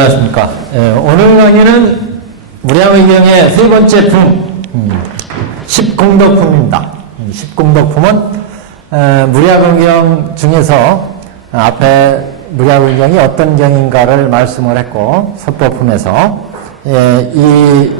안녕하십니까. 오늘 강의는 무량의경의 세 번째 품, 10공덕품입니다. 10공덕품은 무량의경 중에서 앞에 무량의경이 어떤 경인가를 말씀을 했고, 서법품에서 이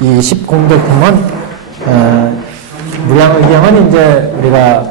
10공덕품은 무량의경은 이제 우리가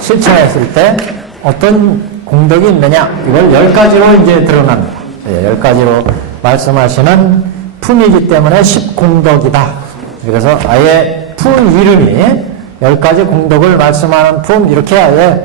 실천했을 때 어떤 공덕이 있느냐, 이걸 10가지로 이제 드러납니다. 10가지로 말씀하시는 품이기 때문에 10공덕이다. 그래서 아예 품 이름이 10가지 공덕을 말씀하는 품, 이렇게 아예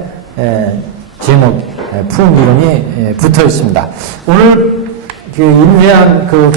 제목, 품 이름이 붙어 있습니다. 오늘 그 인쇄한 그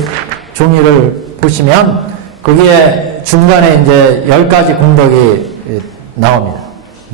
종이를 보시면 거기에 중간에 이제 10가지 공덕이 나옵니다.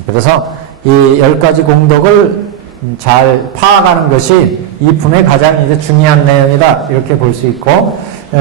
그래서 이 10가지 공덕을 잘 파악하는 것이 이 품의 가장 이제 중요한 내용이다, 이렇게 볼 수 있고,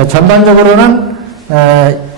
전반적으로는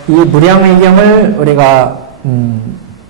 이 무량의경을 우리가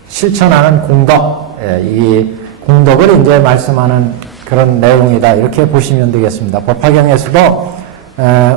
실천하는 공덕, 이 공덕을 이제 말씀하는 그런 내용이다, 이렇게 보시면 되겠습니다. 법화경에서도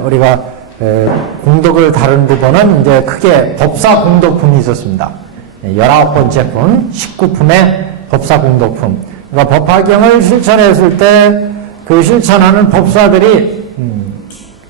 우리가 공덕을 다룬 부분은 이제 크게 법사 공덕품이 있었습니다. 19번째 품, 19품의 법사 공덕품. 그러니까 법화경을 실천했을 때 그 실천하는 법사들이,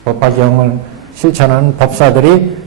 법화경을 실천하는 법사들이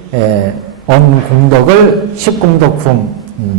얻은 공덕을 10공덕품,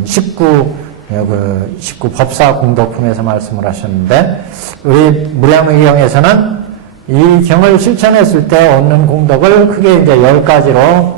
19 법사 공덕품에서 말씀을 하셨는데, 우리 무량의경에서는 이 경을 실천했을 때 얻는 공덕을 크게 이제 10가지로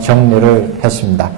정리를 했습니다.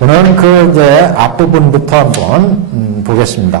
오늘은 그 이제 앞부분부터 한번 보겠습니다.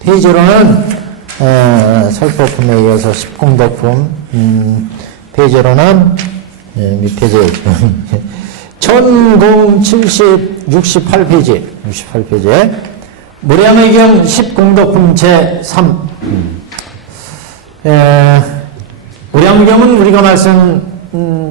페이지로는 설법품에 이어서 10공덕품, 페이지로는 밑페이지 1068페이지 68페이지에 무량의경 10공덕품 제3. 무량의경은 우리가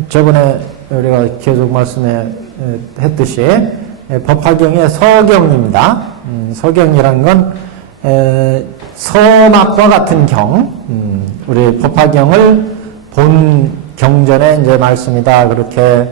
저번에 우리가 계속 했듯이 법화경의 서경입니다. 서경이란 건 서막과 같은 경, 우리 법화경을 본 경전의 이제 말씀이다, 그렇게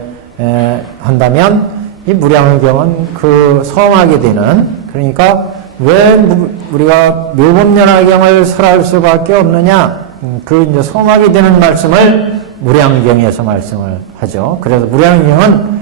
한다면 이 무량의경은 그 서막이 되는, 그러니까 왜 우리가 묘법연화경을 설할 수밖에 없느냐, 그 이제 서막이 되는 말씀을 무량의경에서 말씀을 하죠. 그래서 무량의경은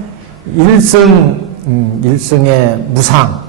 일승의 무상,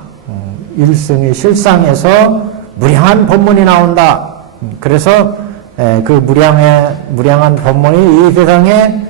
일승의 실상에서 무량한 법문이 나온다. 그래서 그 무량한 법문이 이 세상에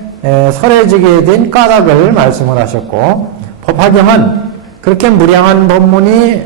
설해지게 된 까닭을 말씀을 하셨고, 법화경은 그렇게 무량한 법문이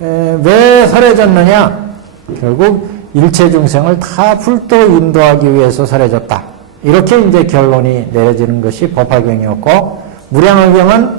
왜 설해졌느냐, 결국 일체 중생을 다 불도 인도하기 위해서 설해졌다, 이렇게 이제 결론이 내려지는 것이 법화경이었고, 무량의경은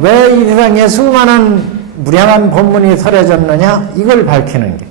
왜 이 세상에 수많은 무량한 법문이 설해졌느냐, 이걸 밝히는 게,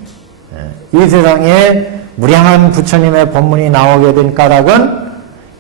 이 세상에 무량한 부처님의 법문이 나오게 된 까닭은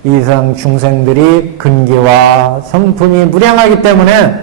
이 세상 중생들이 근기와 성품이 무량하기 때문에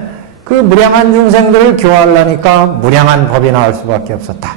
그 무량한 중생들을 교화하려니까 무량한 법이 나올 수밖에 없었다.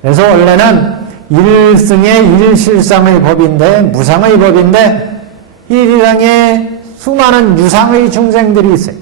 그래서 원래는 일승의 일실상의 법인데, 무상의 법인데, 이 세상에 수많은 유상의 중생들이 있어요.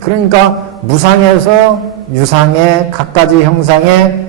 그러니까 무상에서 유상의 각가지 형상의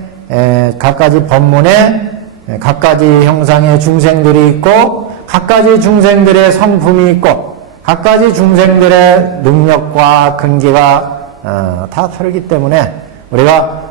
각가지 법문에 각가지 형상의 중생들이 있고, 각가지 중생들의 성품이 있고, 각가지 중생들의 능력과 근기가 다 다르기 때문에 우리가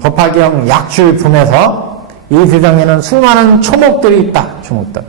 법화경 약출품에서 이 세상에는 수많은 초목들이 있다. 초목들.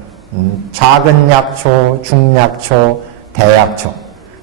작은 약초, 중약초, 대약초.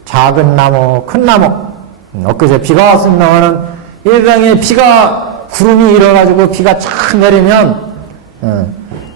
작은 나무, 큰 나무. 엊그제 비가 왔습니다마는 이 세상에 구름이 일어가지고 비가 쫙 내리면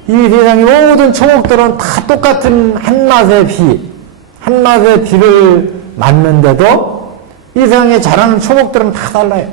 이 세상의 모든 초목들은 다 똑같은 한낮의 비를 맞는데도 이 세상에 자라는 초목들은 다 달라요.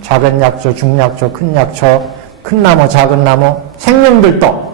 작은 약초, 중약초, 큰 약초, 큰 나무, 작은 나무, 생명들도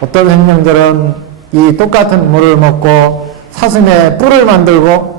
어떤 생명들은 이 똑같은 물을 먹고 사슴의 뿔을 만들고,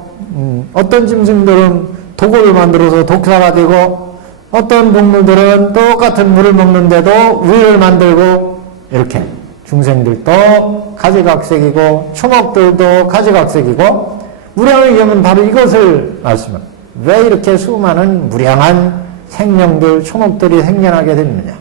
어떤 짐승들은 독을 만들어서 독사가 되고, 어떤 동물들은 똑같은 물을 먹는데도 우유를 만들고, 이렇게 중생들도 가지각색이고 초목들도 가지각색이고 무량의 경은 바로 이것을 말씀합니다. 왜 이렇게 수많은 무량한 생명들, 초목들이 생겨나게 됐느냐.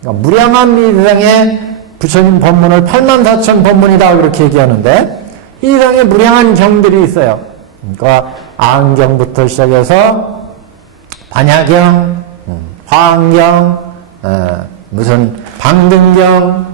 그러니까 무량한 이 세상에 부처님 법문을 84,000 법문이다 그렇게 얘기하는데 이 세상에 무량한 경들이 있어요. 그러니까 아흥경부터 시작해서 반야경, 화흥경, 무슨 방등경,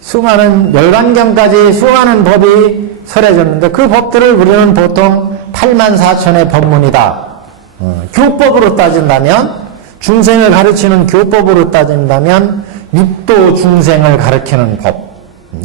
수많은 열반경까지 수많은 법이 설해졌는데 그 법들을 우리는 보통 84,000의 법문이다. 교법으로 따진다면 중생을 가르치는 교법으로 따진다면 육도 중생을 가르치는 법.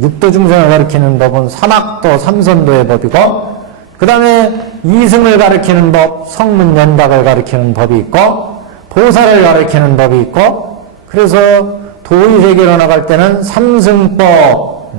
육도 중생을 가르치는 법은 삼학도, 삼선도의 법이고 그 다음에 이승을 가르치는 법, 성문연박을 가르치는 법이 있고 보살을 가르치는 법이 있고 그래서 도의세계로 나갈 때는 삼승법,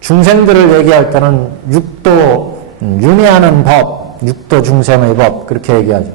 중생들을 얘기할 때는 육도, 윤회하는 법, 육도 중생의 법 그렇게 얘기하죠.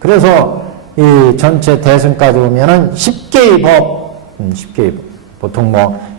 그래서 이 전체 대승까지 보면은 10개의 법, 10개의 법. 보통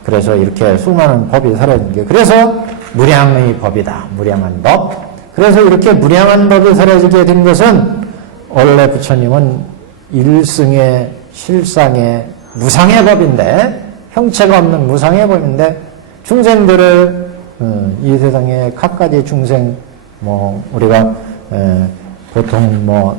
그래서 이렇게 수많은 법이 사라진 게, 그래서 무량의 법이다. 무량한 법. 그래서 이렇게 무량한 법이 사라지게 된 것은, 원래 부처님은 일승의, 실상의, 무상의 법인데, 형체가 없는 무상의 법인데, 중생들을, 이 세상에 각가지 중생, 우리가, 보통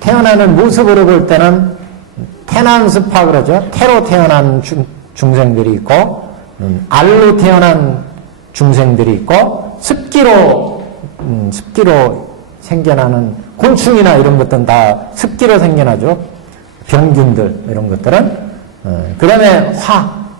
태어나는 모습으로 볼 때는 태난스파 그러죠. 태로 태어난 중생들이 있고, 알로 태어난 중생들이 있고, 습기로 생겨나는 곤충이나 이런 것들은 다 습기로 생겨나죠. 병균들, 이런 것들은. 그 다음에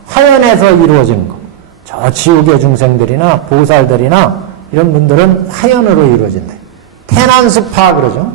화연에서 이루어지는 거. 저 지옥의 중생들이나 보살들이나 이런 분들은 화연으로 이루어진다. 태난스파 그러죠.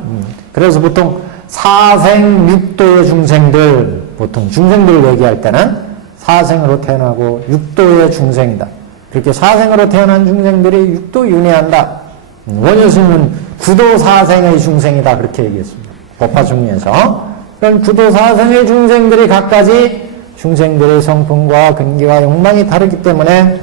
그래서 보통 사생 육도의 중생들, 보통 중생들을 얘기할 때는 사생으로 태어나고 육도의 중생이다. 그렇게 사생으로 태어난 중생들이 육도 윤회한다. 원효스님은 구도 사생의 중생이다 그렇게 얘기했습니다. 법화중리에서. 그럼 구도 사생의 중생들이 각가지 중생들의 성품과 근기와 욕망이 다르기 때문에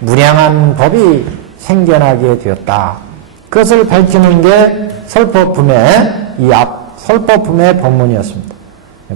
무량한 법이 생겨나게 되었다. 그것을 밝히는 게 설법품의 설법품의 법문이었습니다.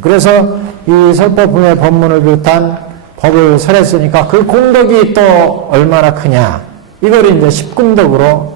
그래서 이 설법품의 법문을 비롯한 법을 설했으니까 그功德이 또 얼마나 크냐. 이걸 이제 십功德으로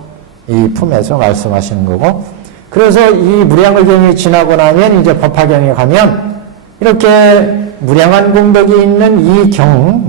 이 품에서 말씀하시는 거고, 그래서 이 무량의경이 지나고 나면 이제 법화경에 가면 이렇게 무량한功德이 있는 이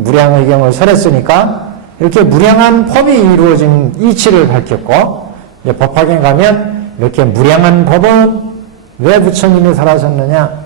무량의경을 설했으니까 이렇게 무량한 법이 이루어진 이치를 밝혔고, 이제 법화경에 가면 이렇게 무량한 법은 왜 부처님이 설하셨느냐?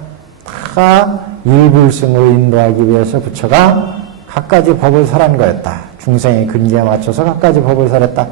다 일불승을 인도하기 위해서 부처가 각가지 법을 설한 거였다. 중생의 근기에 맞춰서 각가지 법을 설했다.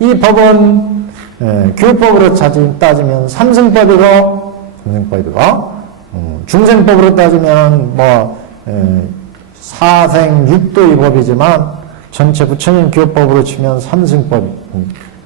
이 법은 교법으로 따지면 삼승법이고 중생법으로 따지면 사생 육도의 법이지만 전체 부처님 교법으로 치면 삼승법이.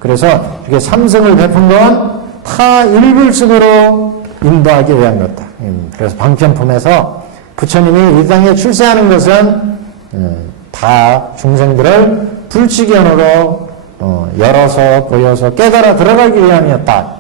그래서 이렇게 삼승을 베푼 건 다 일불승으로 인도하기 위한 것이다. 그래서 방편품에서 부처님이 이 땅에 출세하는 것은 다 중생들을 불치견으로 열어서 보여서 깨달아 들어가기 위함이었다.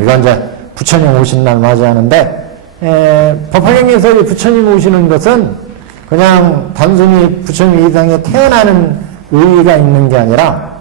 이건 이제 부처님 오신 날 맞이하는데, 법화경에서 부처님 오시는 것은 그냥 단순히 부처님이 이 땅에 태어나는 의의가 있는 게 아니라,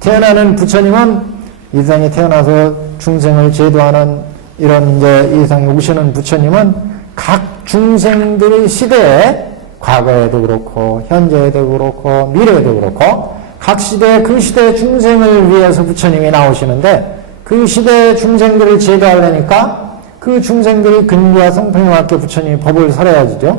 태어나는 부처님은 이 땅에 태어나서 중생을 제도하는 이런 이제 이 세상에 오시는 부처님은 각 중생들의 시대에, 과거에도 그렇고 현재에도 그렇고 미래에도 그렇고 각 시대 그 시대 중생을 위해서 부처님이 나오시는데, 그 시대 중생들을 제도하려니까 그 중생들이 근기와 성품에 맞게 부처님이 법을 설해야지죠.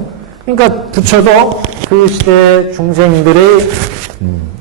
그러니까 부처도 그 시대 중생들의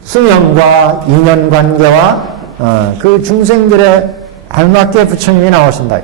수명과 인연관계와 그 중생들의 알맞게 부처님이 나오신다.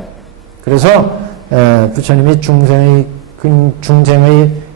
그래서 부처님이 중생의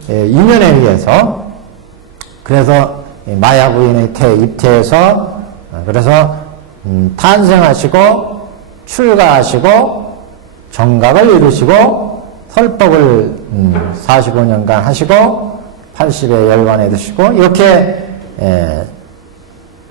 인연에 의해서, 그래서 마야부인의 입태에서 그래서 탄생하시고 출가하시고 정각을 이루시고 설법을 45년간 하시고 80에 열반에 드시고 이렇게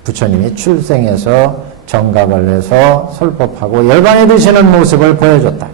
부처님이 출생해서 정각을 해서 설법하고 열반에 드시는 모습을 보여줬다.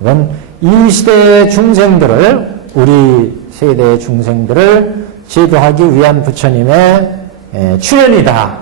이건 이 시대의 중생들을 우리 세대의 중생들을 제도하기 위한 부처님의 출현이다.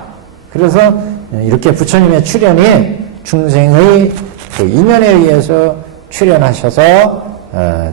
그래서 이렇게 부처님의 출현이 중생의 그 인연에 의해서 출현하셔서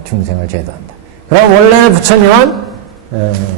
중생을 제도한다. 그럼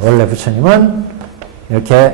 원래 부처님은 이렇게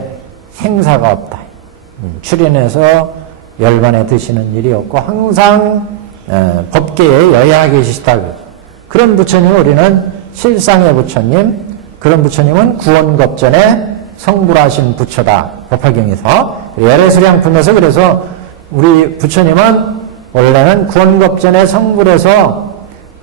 행사가 없다. 출현해서 열반에 드시는 일이 없고 항상 법계에 여야 계시다. 그런 부처님 우리는 실상의 부처님, 그런 부처님은 구원겁전에 성불하신 부처다. 법화경에서 열애수량품에서 그래서 우리 부처님은 원래는 구원겁전에 성불해서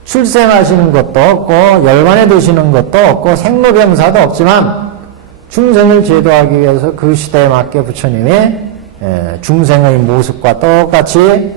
출생하시는 것도 없고 열반에 드시는 것도 없고 생로병사도 없지만 중생을 제도하기 위해서 그 시대에 맞게 부처님이 중생의 모습과 똑같이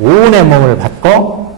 오운의 몸을 받고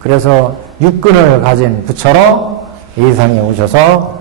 그래서 육근을 가진 부처로 이 세상에 오셔서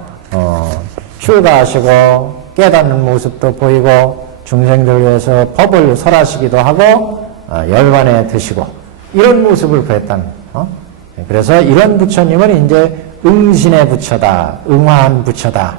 출가하시고 깨닫는 모습도 보이고 중생들 위해서 법을 설하시기도 하고 열반에 드시고 이런 모습을 보였다는 거예요. 그래서 이런 부처님은 이제 응신의 부처다. 응화한 부처다.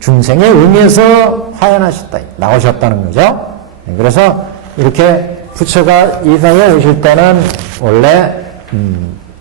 중생에 응해서 화연하셨다. 나오셨다는 거죠. 그래서 이렇게 부처가 이 세상에 오실 때는 원래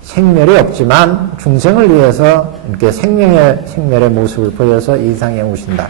생멸이 없지만 중생을 위해서 이렇게 생멸의 모습을 보여서 이 세상에 오신다.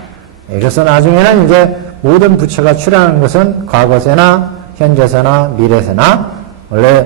그래서 나중에는 이제 모든 부처가 출현하는 것은 과거세나 현재세나 미래세나 원래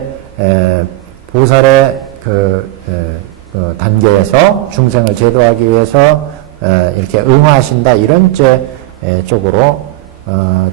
보살의 그 단계에서 중생을 제도하기 위해서 이렇게 응화하신다 이런 쪽으로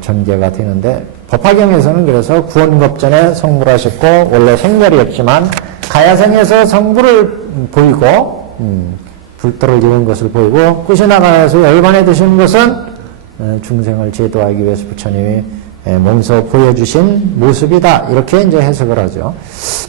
전개가 되는데 법화경에서는 그래서 구원겁전에 성불하셨고 원래 생멸이 없지만 가야생에서 성불을 보이고 불도를 이룬 것을 보이고 꾸시나가에서 열반에 드시는 것은 중생을 제도하기 위해서 부처님이 몸소 보여주신 모습이다. 이렇게 이제 해석을 하죠.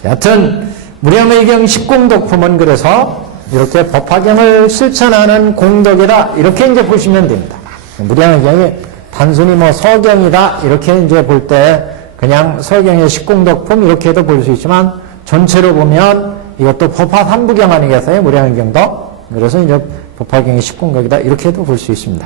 여하튼 무량의경 십공덕품은 그래서 이렇게 법화경을 실천하는 공덕이다. 이렇게 이제 보시면 됩니다. 무량의경이 단순히 뭐 서경이다. 이렇게 이제 볼 때 그냥 서경의 십공덕품 이렇게도 볼 수 있지만 전체로 보면 이것도 법화 삼부경 아니겠어요? 무량의경도. 그래서 이제 법화경의 십공덕이다. 이렇게도 볼 수 있습니다.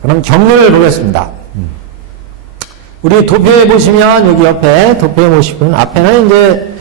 그럼 경문을 보겠습니다. 우리 도표에 보시면 여기 옆에 도표에 보시면 앞에는 이제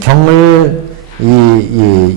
경을 이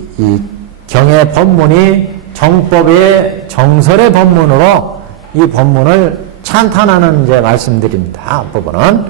경의 법문이 정법의 정설의 법문으로 이 법문을 찬탄하는 이제 말씀드립니다. 앞부분은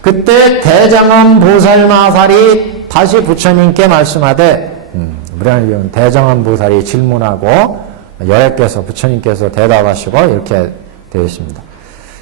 그때 대장엄 보살마살이 다시 부처님께 말씀하되 무량의경 대장엄 보살이 질문하고 여객께서 부처님께서 대답하시고 이렇게 되어 있습니다.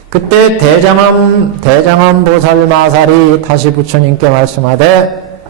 그때 대장엄 보살마살이 다시 부처님께 말씀하되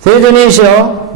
세존이시여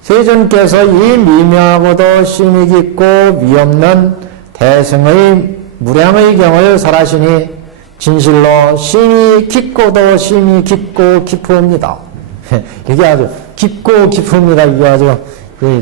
세존께서 이 미묘하고도 심히 깊고 위없는 대승의 무량의경을 설하시니 진실로 심히 깊고도 심히 깊고 깊으옵니다. 이게 아주 깊고 깊습니다. 이게 아주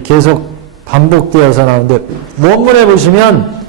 계속 반복되어서 나오는데 원문에 보시면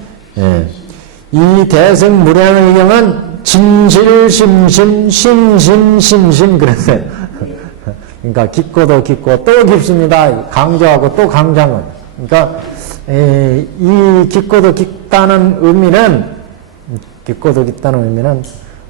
이 대승 무량의경은 진실심심 심심심심 그랬어요. 그러니까 깊고도 깊고 또 깊습니다. 강조하고 또 강조하고. 그러니까 이 깊고도 깊다는 의미는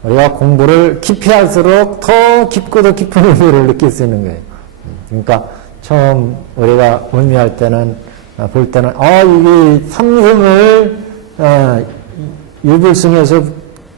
우리가 공부를 깊이 할수록 더 깊고도 깊은 의미를 느낄 수 있는 거예요. 그러니까 처음 우리가 의미할 때는 볼 때는 이게 삼승을 유불승에서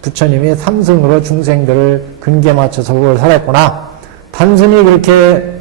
부처님이 삼승으로 중생들을 근기에 맞춰서 그걸 살았구나. 단순히 그렇게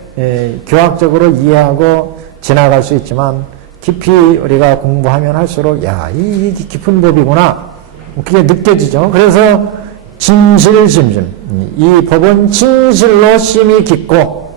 교학적으로 이해하고 지나갈 수 있지만 깊이 우리가 공부하면 할수록 이 깊은 법이구나. 그게 느껴지죠. 그래서 진실심심. 이 법은 진실로 심히 깊고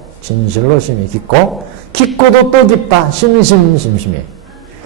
깊고도 또 깊다. 심심심심이.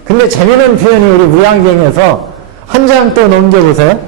근데 재미있는 표현이 우리 무량경에서 한 장 또 넘겨보세요.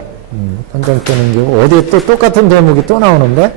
한 장 또 넘기고 어디에 또 똑같은 대목이 또 나오는데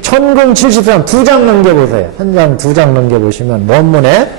천공 73 두 장 넘겨보세요. 한 장, 두 장 넘겨보시면 원문에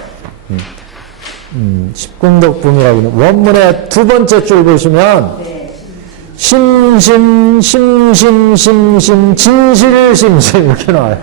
10공덕분이라고 있는 원문의 두 번째 줄 보시면 심심 심심 심심 진실 심심 이렇게 나와요.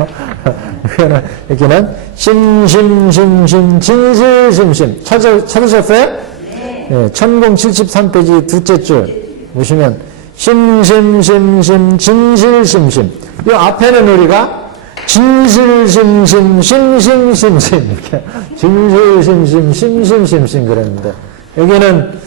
여기는 심심 심심 진실 심심 찾으셨어요? 네. 천공 73페이지 둘째 줄 보시면 심심 심심 진실 심심. 이 앞에는 우리가 진실 심심 심심 심심 이렇게 진실 심심 심심 심심 그랬는데 여기는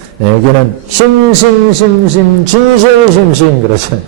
심심 심심 진실 심심 그러죠.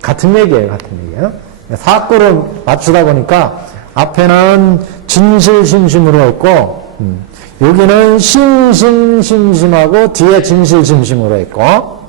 같은 얘기예요, 같은 얘기예요. 사구로 맞추다 보니까 앞에는 진실 심심으로 했고 여기는 심심 심심하고 뒤에 진실 심심으로 했고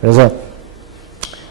그래서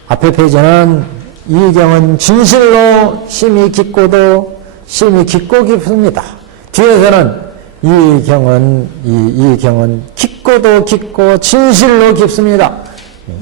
앞에 페이지는 이 경은 진실로 심히 깊고도 심히 깊고 깊습니다. 뒤에서는 이 경은 깊고도 깊고 진실로 깊습니다.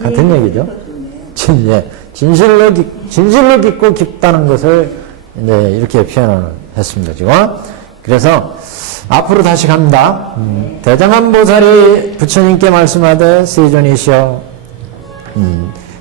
같은 얘기죠. 진실로 깊고 깊다는 것을 이렇게 표현을 했습니다. 지금 그래서 앞으로 다시 갑니다. 대장암보살이 부처님께 말씀하되 세존이시여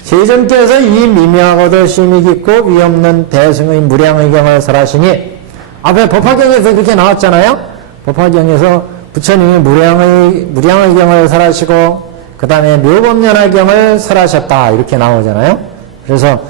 세존께서 이 미묘하고도 심히 깊고 위없는 대승의 무량의경을 설하시니 앞에 법화경에서 그렇게 나왔잖아요. 법화경에서 부처님이 무량의경을 설하시고 그 다음에 묘법연화경을 설하셨다 이렇게 나오잖아요. 그래서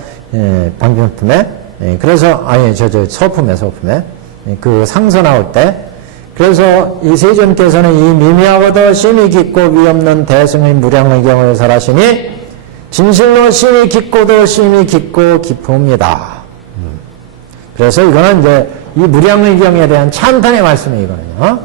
방편품에 그래서 서품에 그 상서 나올 때 그래서 이 세존께서는 이 미묘하고도 심히 깊고 위없는 대승의 무량의경을 설하시니 진실로 심히 깊고도 심히 깊고 깊습니다. 그래서 이거는 이제 이 무량의경에 대한 찬탄의 말씀이거든요.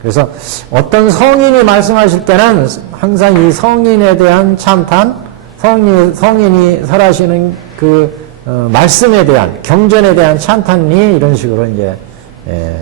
그래서 어떤 성인이 말씀하실 때는 항상 이 성인에 대한 찬탄, 성인이 설하시는 그 말씀에 대한 경전에 대한 찬탄이 이런 식으로 이제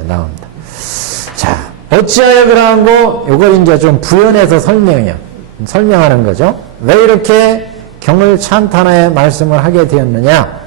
나옵니다. 자, 어찌하여 그러한 거 요걸 이제 좀 부연해서 설명하는 거죠. 왜 이렇게 경을 찬탄의 말씀을 하게 되었느냐?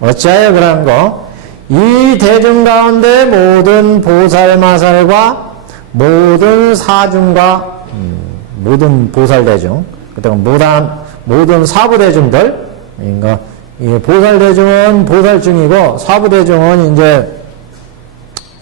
어찌하여 그러한 거? 이 대중 가운데 모든 보살마살과 모든 사중과 모든 보살대중, 그다음 모든 사부대중들, 그러니까 이 보살대중은 보살중이고 사부대중은 이제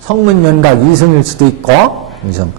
성문연각 이승일 수도 있고 이승.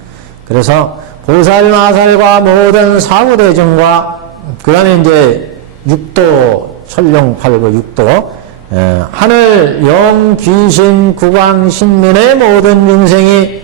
그래서 보살마살과 모든 사부대중과 그다음에 이제 육도 천룡팔구 육도 하늘 영 귀신 국왕 신민의 모든 중생이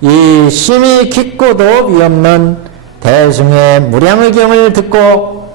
이 심히 깊고도 위없는 대승의 무량의경을 듣고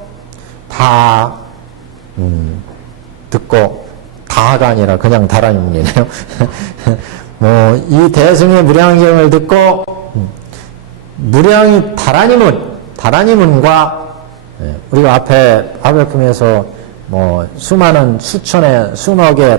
다가 아니라 그냥 다라니문이네요. 이 대승의 무량의경을 듣고 다라니문과 우리가 앞에 화별품에서 수많은 수천의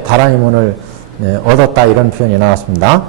다라니문을 얻었다 이런 표현이 나왔습니다.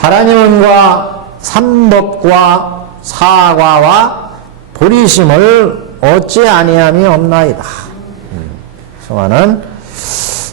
다라니문과 삼법과 사과와 보리심을 얻지 아니함이 없나이다. 수많은.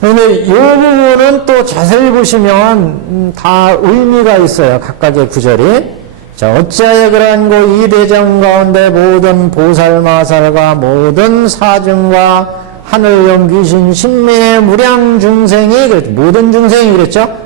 근데 이 부분은 또 자세히 보시면 다 의미가 있어요. 각각의 구절이. 자, 어찌하여 그러한 고 이 대장 가운데 모든 보살마살과 모든 사중과 하늘영 귀신 신민의 무량 중생이 그랬죠. 모든 중생이 그랬죠.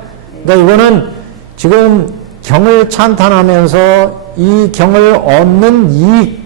그러니까 이거는 지금 경을 찬탄하면서 이 경을 얻는 이익,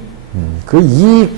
그 이익,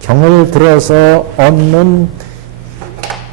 경을 들어서 얻는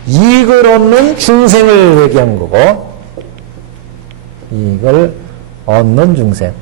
이익을 얻는 중생을 얘기한 거고, 이익을 얻는 중생.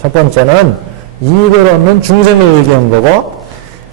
첫 번째는 이익을 얻는 중생을 얘기한 거고,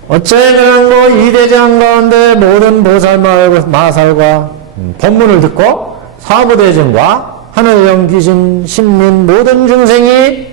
어찌하여 그러한 거 이 대장 가운데 모든 보살마살과 법문을 듣고 사부대중과 하늘영 귀신 신민 모든 중생이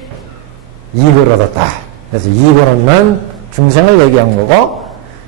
이익을 얻었다. 그래서 이익을 얻는 중생을 얘기한 거고,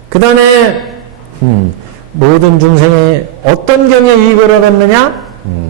그 다음에 모든 중생이 어떤 경에 이익을 얻었느냐?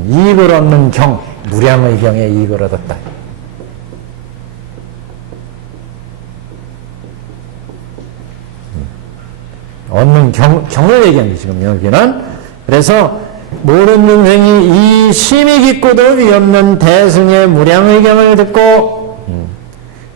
이익을 얻는 경, 무량의 경에 이익을 얻었다. 얻는 경을 얘기하는 지금 여기는. 그래서 모든 중생이 이 심히 깊고도 위없는 대승의 무량의경을 듣고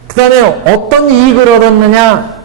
그 다음에 어떤 이익을 얻었느냐?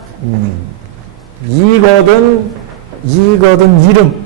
이익 얻은 이름.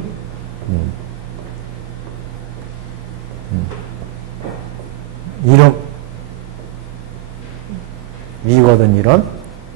이익 얻은 이름.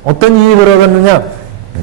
어떤 이익을 얻었느냐?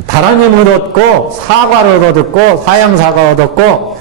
다라님을 얻고 사과를 얻었고 사양사가 얻었고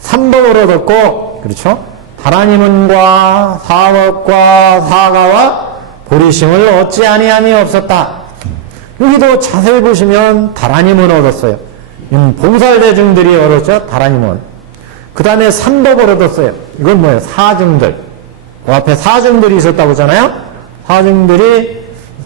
삼법을 얻었고 그렇죠? 다라님은과 사법과 사과와 보리심을 얻지 아니함이 없었다. 여기도 자세히 보시면 다라님을 얻었어요. 보살대중들이 얻었죠. 다라님은. 그 다음에 삼법을 얻었어요. 이건 뭐예요? 사중들. 그 앞에 사중들이 있었다고 하잖아요. 사중들이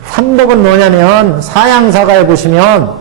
삼법은 뭐냐면 사양사가에 보시면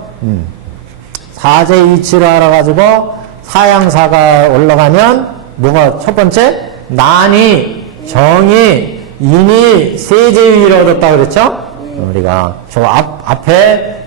사제 이치를 알아가지고 사양사가 올라가면 뭐가 첫 번째? 난이, 정이, 인이, 세제위를 얻었다고 그랬죠? 우리가 저 앞에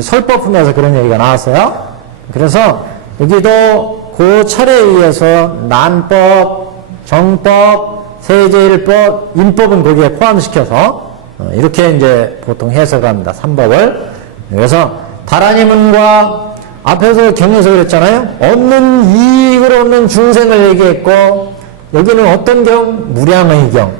설법품에서 그런 얘기가 나왔어요. 그래서 여기도 그 철에 의해서 난법, 정법, 세제일법, 인법은 거기에 포함시켜서 이렇게 이제 보통 해석합니다. 삼법을. 그래서 다라니문과 앞에서 경에서 그랬잖아요. 얻는 이익을 얻는 중생을 얘기했고 여기는 어떤 경? 무량의 경.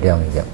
무량의 경.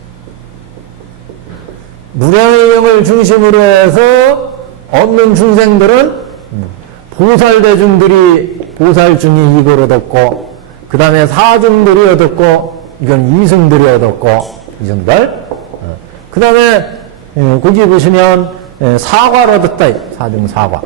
무량의 경을 중심으로 해서 얻는 중생들은 보살대중들이 보살중이 이익을 얻었고 그 다음에 사중들이 얻었고 이건 이승들이 얻었고 이승들 그 다음에 거기 보시면 사과를 얻었다. 사중 사과.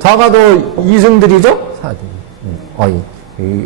사과도 이승들이죠? 사중.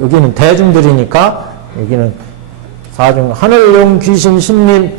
여기는 대중들이니까 여기는 사중. 하늘용 귀신 신님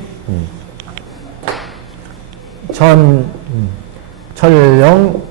철령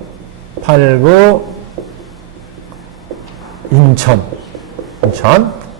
팔부 인천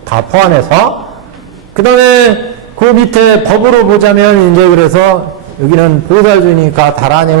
다 포함해서 그 다음에 그 밑에 법으로 보자면 이제 그래서 여기는 보살주니까 다라니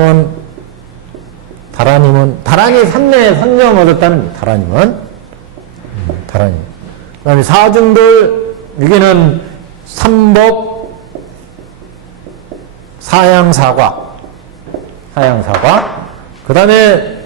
삼례 선정 얻었다는 다라님은 다라님. 그 다음에 사중들 여기는 삼법 사양사과 그 다음에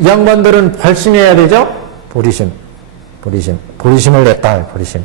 이 양반들은 발심해야 되죠? 보리심을 냈다. 보리심을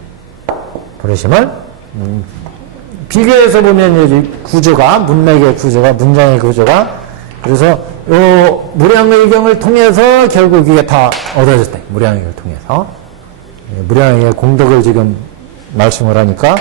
비교해서 보면 여기 구조가 문맥의 구조가 문장의 구조가 그래서 요 무량의경을 통해서 결국 이게 다 얻어졌다. 무량의경을 통해서 무량의경의 공덕을 지금 말씀을 하니까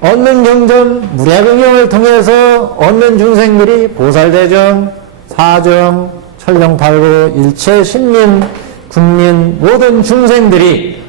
얻는 경전 무량의경을 통해서 얻는 중생들이 보살대중, 사중, 철령팔구, 일체 신민, 군민 모든 중생들이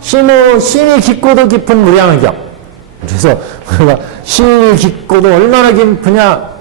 심이 깊고도 깊은 무량의경. 그래서 우리가 심이 깊고도 얼마나 깊으냐?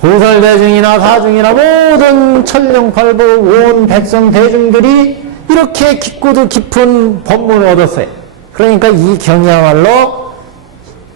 보살대중이나 사중이나 모든 철령팔구 온 백성 대중들이 이렇게 깊고도 깊은 법문을 얻었어요. 그러니까 이 경이야말로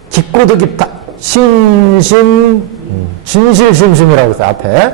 깊고도 깊다. 진실심심이라고 했어요. 앞에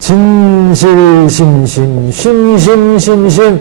진실심심 심심심심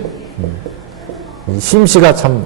심씨가 참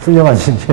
훌륭한 신씨.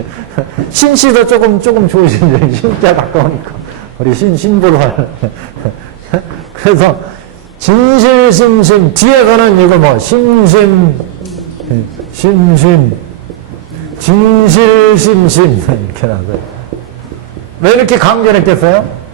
신씨도 조금 좋으신 신자 가까우니까 우리 신보로 할. 그래서 진실심심 뒤에서는 이거 뭐 심심 진실심심 이렇게 나와요. 왜 이렇게 강조했겠어요?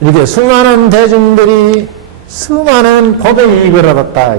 이렇게 수많은 대중들이 수많은 법의 이익을 얻었다.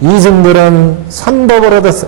이승들은 삼법을 얻었어.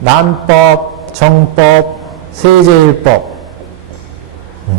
난법, 정법, 세제일법,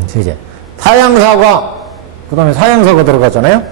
세제. 사양사과, 그 다음에 사양사가 들어가잖아요.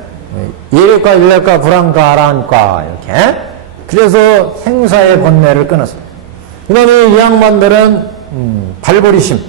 예력과, 일력과, 불안과, 아란과, 이렇게. 그래서 생사의 번뇌를 끊었어요. 그 다음에 이 양반들은, 발보리심,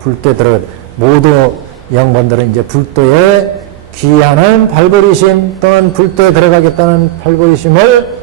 불도에 들어가, 모두 이 양반들은 이제 불도에 귀하는 발보리심 또는 불도에 들어가겠다는 발보리심을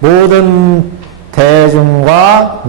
모든 대중과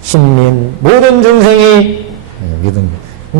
신민 모든 중생이 믿은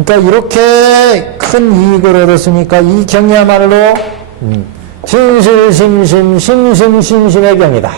그러니까 이렇게 큰 이익을 얻었으니까 이 경이야말로 심심심심심심심의 경이다.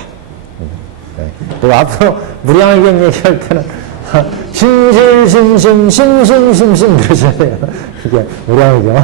그리고 앞으로 무량의 경 얘기할 때는 심심심심심심심심 그러셔야 돼요. 이게 무량의 경.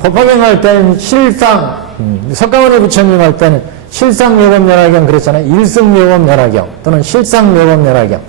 법화경 할 때는 실상, 석가모니 부처님 할 때는 실상묘법연화경 그랬잖아요. 일승묘법연화경 또는 실상묘법연화경.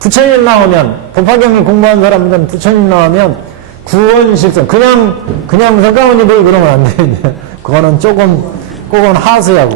부처님 나오면, 법화경을 공부한 사람들은 부처님 나오면 구원실성, 그냥 석가모니 보고 그러면 안 돼. 그거는 그건 하수야,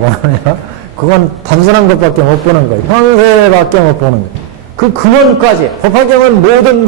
그건 단순한 것밖에 못 보는 거예요. 현세밖에 못 보는 거예요. 그 근원까지, 법화경은 모든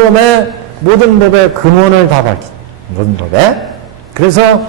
법의 근원을 다 밝힌, 모든 법에. 그래서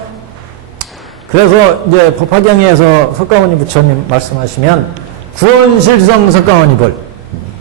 이제 법화경에서 석가모니 부처님 말씀하시면 구원실성 석가모니 볼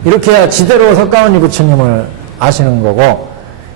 이렇게 해야 지대로 석가모니 부처님을 아시는 거고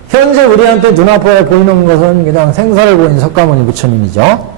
현재 우리한테 눈앞에 보이는 것은 그냥 생사를 보인 석가모니 부처님이죠.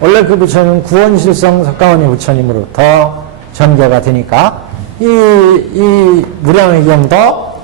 원래 그 부처님은 구원실성 석가모니 부처님으로 더 전개가 되니까 이 무량의 경도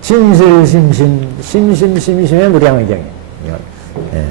심심심심의 무량의 경이에요.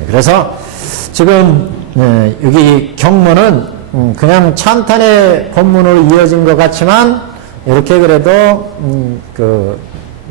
그래서 지금 여기 경문은 그냥 찬탄의 법문으로 이어진 것 같지만 이렇게 그래도 그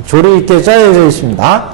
조리 있게 짜여져 있습니다.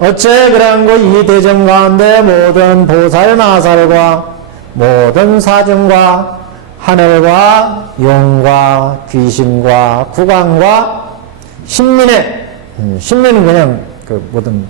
어째 그런고 이 대정 가운데 모든 보살 마살과 모든 사중과 하늘과 용과 귀신과 국왕과 신민은 그냥 그 모든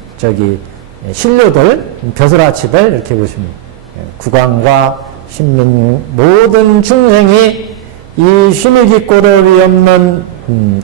신료들, 벼슬아치들 이렇게 보시면 국왕과 신민 모든 중생이 이 신이기 꼬르비 없는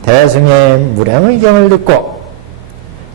대승의 무량의 경을 듣고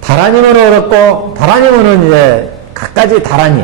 다라님을 얻었고 다라님은 이제 갖가지 다라니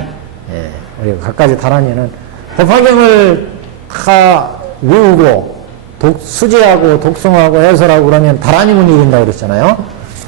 우리가 갖가지 다라니는 법화경을 다 외우고 수지하고 독송하고 해설하고 그러면 다라님은 이긴다고 그랬잖아요.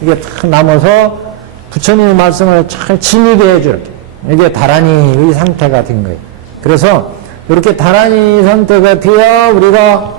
이게 딱 남아서 부처님의 말씀을 잘 진입해 해줄 이게 다라니의 상태가 된 거예요. 그래서 이렇게 다라니 상태가 되어 우리가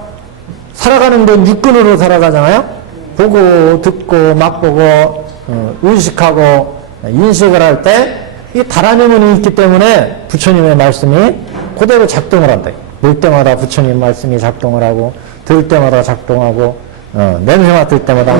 살아가는 건 육근으로 살아가잖아요. 보고 듣고 맛보고 의식하고 인식을 할 때 이 다라니문이 있기 때문에 부처님의 말씀이 그대로 작동을 한다. 볼 때마다 부처님 말씀이 작동을 하고 들을 때마다 작동하고 냄새 맡을 때마다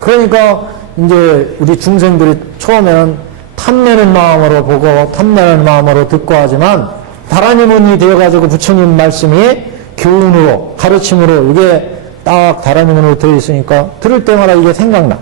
그러니까 이제 우리 중생들이 처음에는 탐내는 마음으로 보고 탐내는 마음으로 듣고 하지만 다라니문이 되어가지고 부처님 말씀이 교훈으로 가르침으로 이게 딱 다라니문으로 들어있으니까 들을 때마다 이게 생각나.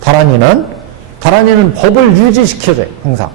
다라니는 법을 유지시켜줘요 항상.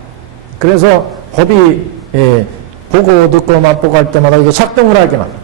그래서 법이 보고 듣고 맛보고 할 때마다 이게 작동을 하게 만들어.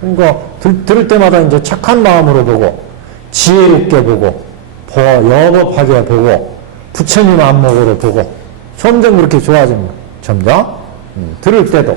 그러니까 들을 때마다 이제 착한 마음으로 보고 지혜롭게 보고 여법하게 보고 부처님 안목으로 보고 점점 그렇게 좋아지는 거예요. 점점 들을 때도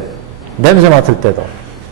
냄새 맡을 때도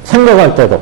생각할 때도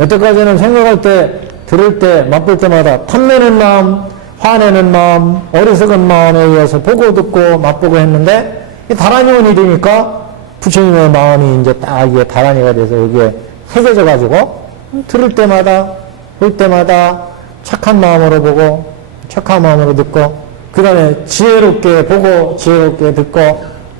여태까지는 생각할 때 들을 때 맛볼 때마다 탐내는 마음 화내는 마음 어리석은 마음에 의해서 보고 듣고 맛보고 했는데 이 다라니문이 되니까 부처님의 마음이 이제 딱 이게 다라니가 돼서 여기에 새겨져 가지고 들을 때마다 볼 때마다 착한 마음으로 보고 착한 마음으로 듣고 그 다음에 지혜롭게 보고 지혜롭게 듣고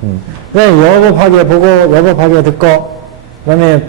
그 다음에 여법하게 보고 여법하게 듣고 그 다음에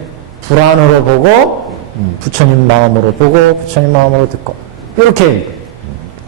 불안으로 보고 부처님 마음으로 보고 부처님 마음으로 듣고 이렇게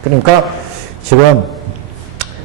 그러니까 지금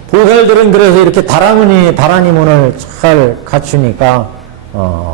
보살들은 그래서 이렇게 다라니문을 잘 갖추니까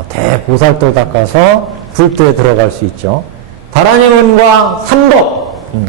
대보살도 닦아서 불도에 들어갈 수 있죠. 다라니문과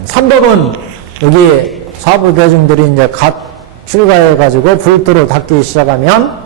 삼법은 여기 사부대중들이 이제 갓 출가해가지고 불도로 닦기 시작하면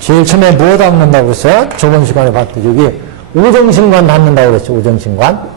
제일 처음에 뭐 닦는다고 그랬어요? 저번 시간에 봤더니 여기 오정신관 닦는다고 그랬죠. 오정신관.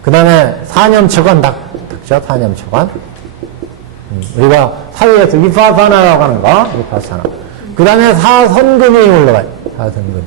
그 다음에 사념처관 닦죠. 사념처관. 우리가 사회에서 위파사나라고 하는 거. 위파사나. 그 다음에 사선금이 올라가요. 사선금.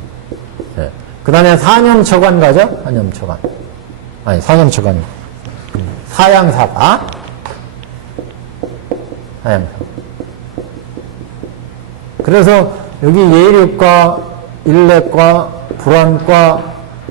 그 다음에 사념처관 가죠. 사념처관. 아니 사념처관. 사양사파. 사양사파. 그래서 여기 예력과 일렉과 불안과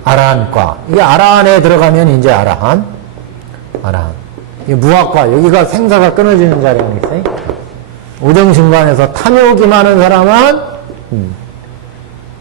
아라한과 이게 아라한에 들어가면 이제 아라한 이게 무학과 여기가 생사가 끊어지는 자리가 있어요. 오정신관에서 탐욕이 많은 사람은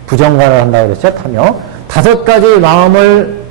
부정관을 한다고 그랬죠. 탐욕. 5가지 마음을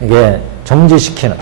이게 정지시키는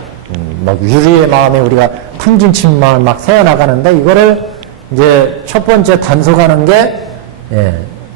뭐 유리의 마음에 우리가 탐진친 마음 막 새어나가는데 이거를 이제 첫 번째 단속하는 게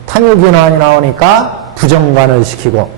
탐욕이 나오니까 부정관을 시키고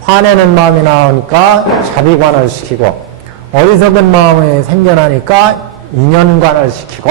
화내는 마음이 나오니까 자비관을 시키고 어리석은 마음이 생겨나니까 인연관을 시키고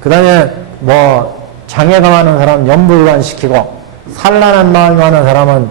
그 다음에 뭐 장애가 많은 사람은 연불관 시키고 산란한 마음이 많은 사람은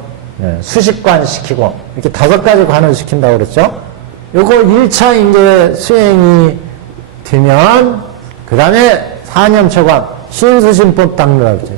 수식관 시키고 이렇게 5가지 관을 시킨다고 그랬죠. 요거 1차 이제 수행이 되면 그 다음에 사념처관 신수신법 닦느라고 그랬죠.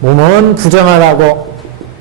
몸은 부정하다고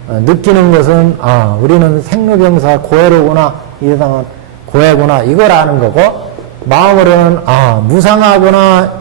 느끼는 것은 우리는 생로병사 고해로구나 이 세상은 고해구나 이걸 아는 거고 마음으로는 무상하구나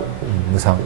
무상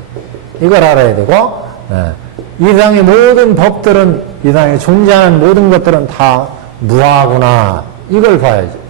이걸 알아야 되고 이 세상의 모든 법들은 이 세상에 존재하는 모든 것들은 다 무하구나 이걸 봐야죠.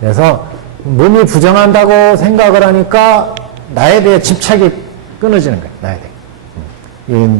그래서 몸이 부정한다고 생각을 하니까 나에 대해 집착이 끊어지는 거예요. 나에 대해.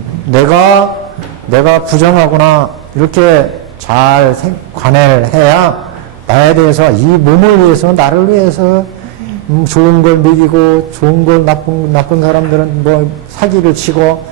내가 부정하구나 이렇게 잘 관해를 해야 나에 대해서 이 몸을 위해서 나를 위해서 좋은 걸 먹이고 좋은 걸 나쁜 사람들은 뭐 사기를 치고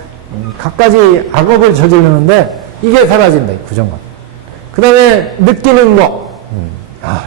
갖가지 악업을 저지르는데 이게 사라진다. 부정감. 그 다음에 느끼는 거.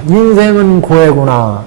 인생은 고해구나.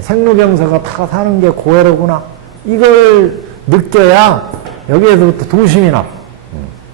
생로병사가 다 사는 게 고해로구나. 이걸 느껴야 여기에서부터 도심이 나.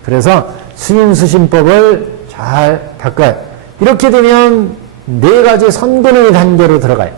그래서 수인수신법을 잘 닦아요. 이렇게 되면 4가지 선근의 단계로 들어가요.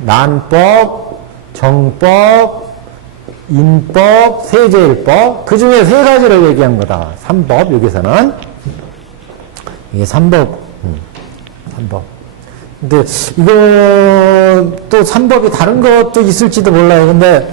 난법, 정법, 인법, 세제일법. 그 중에 3가지를 얘기한 거다. 3법, 여기서는. 이게 3법. 3법. 근데 이거 또 3법이 다른 것도 있을지도 몰라요. 근데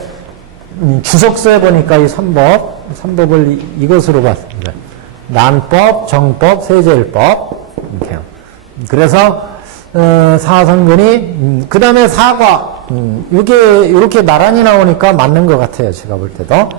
주석서에 보니까 이 3법을 이것으로 봤습니다. 난법, 정법, 세제일법. 이렇게요. 그래서 사선근이 그 다음에 사과 이게 이렇게 나란히 나오니까 맞는 것 같아요. 제가 볼 때도.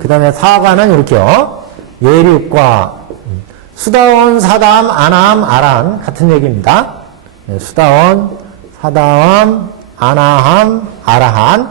그 다음에 사과는 이렇게요. 예륙과 수다원, 사담, 아남, 아란 같은 얘기입니다. 수다원, 사다원, 아나함, 아라한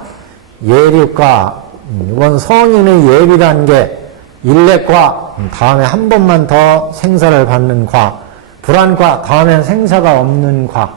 예륙과 이건 성인의 예비단계 일례과 다음에 한 번만 더 생사를 받는 과 불안과 다음엔 생사가 없는 과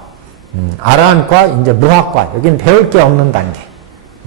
아란과 이제 무학과 여기는 배울 게 없는 단계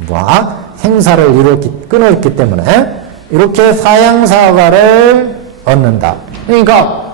무학 생사를 끊었기 때문에 이렇게 사양사과를 얻는다. 그러니까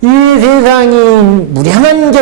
이 세상이 무량한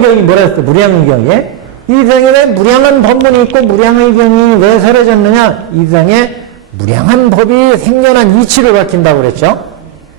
경이 뭐라 했어? 무량의 경이에 이 세상에 왜 무량한 법문이 있고 무량의 경이 왜 설해졌느냐? 이 세상에 무량한 법이 생겨난 이치를 밝힌다고 그랬죠.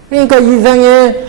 그러니까 이 세상에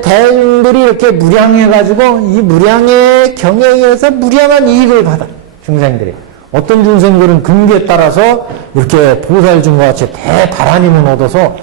대중들이 이렇게 무량해가지고 이 무량의 경에 의해서 무량한 이익을 받아. 중생들이. 어떤 중생들은 근기에 따라서 이렇게 보살중과 같이 대다라님을 얻어서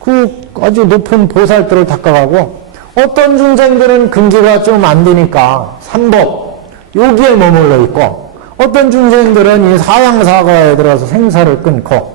그 아주 높은 보살들을 닦아가고 어떤 중생들은 근기가 좀 안 되니까 삼법 여기에 머물러 있고 어떤 중생들은 이 사양사과에 들어서 생사를 끊고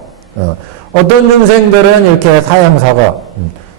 어떤 중생들은 이렇게 사양사과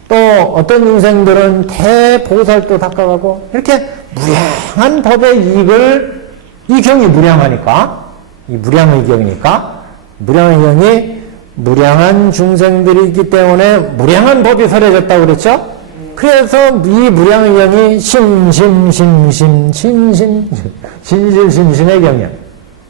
또 어떤 중생들은 대보살도 닦아가고 이렇게 무량한 법의 이익을 이 경이 무량하니까 이 무량의 경이니까 무량의 경이 무량한 중생들이기 때문에 무량한 법이 설해졌다고 그랬죠? 그래서 이 무량의 경이 신실심신의 경이야.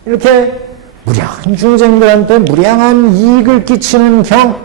이렇게 무량한 중생들한테 무량한 이익을 끼치는 경,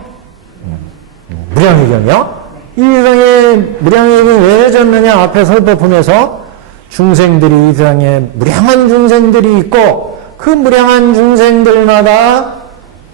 무량의 경이요. 이 세상에 무량의 경이 왜 해졌느냐? 앞에 설법품에서 중생들이 이 세상에 무량한 중생들이 있고 그 무량한 중생들마다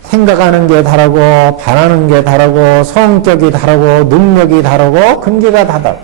생각하는 게 다르고 바라는 게 다르고 성격이 다르고 능력이 다르고 근기가 다르다.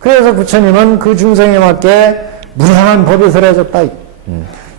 그래서 부처님은 그 중생에 맞게 무량한 법이 설해졌다.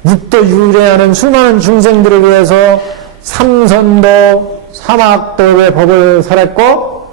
육도 유래하는 수많은 중생들을 위해서 삼선도 삼학도의 법을 설했고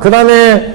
그 다음에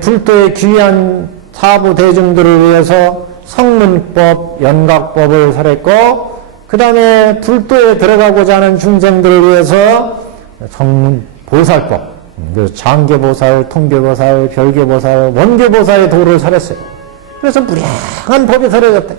불도의 귀한 사부 대중들을 위해서 성문법, 연각법을 설했고 그 다음에 불도에 들어가고자 하는 중생들을 위해서 보살법, 장계보살, 통계보살, 별계보살, 원계보살의 도를 설했어요. 그래서 무량한 법이 설해졌대.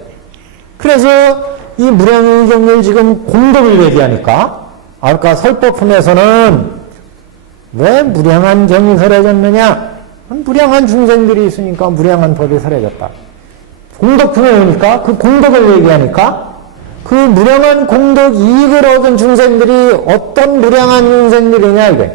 그래서 이 무량의경을 지금 공덕을 얘기하니까 아까 설법품에서는 왜 무량한 경이 설해졌느냐? 무량한 중생들이 있으니까 무량한 법이 설해졌다. 공덕품에 오니까 그 공덕을 얘기하니까 그 무량한 공덕 이익을 얻은 중생들이 어떤 무량한 중생들이냐 이게.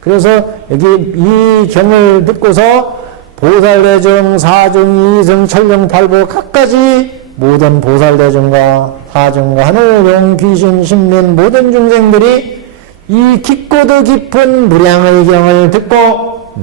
그래서 여기 이 경을 듣고서 보살대중, 사중, 이승, 천령, 팔보 각가지 모든 보살대중과 사중과 하늘, 용, 귀신, 신민 모든 중생들이 이 깊고도 깊은 무량의 경을 듣고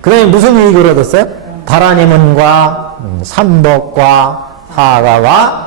그 다음에 무슨 이익을 얻었어요? 다라니문과 삼복과 하가와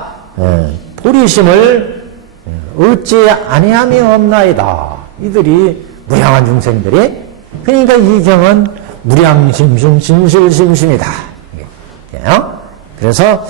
보리심을 얻지 아니함이 없나이다. 이들이 무량한 중생들이. 그러니까 이 경은 무량심심 진실심심이다. 그래서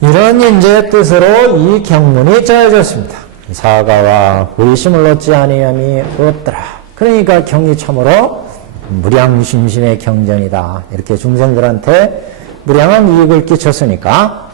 이런 이제 뜻으로 이 경문이 짜여졌습니다. 사가와 보리심을 얻지 아니함이 없더라. 그러니까 경이 참으로 무량심심의 경전이다. 이렇게 중생들한테 무량한 이익을 끼쳤으니까.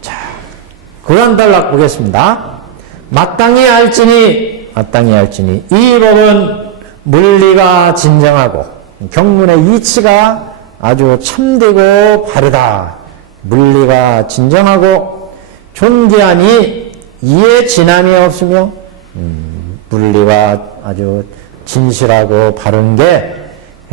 자, 고난단락 보겠습니다. 마땅히 알지니 이 법은 물리가 진정하고 경문의 이치가 아주 참되고 바르다. 물리가 진정하고 존귀하니 이에 진함이 없으며 물리가 아주 진실하고 바른 게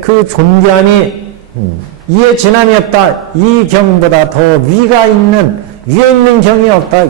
그 존귀함이 이에 진함이 없다. 이 경보다 더 위에 있는 경이 없다.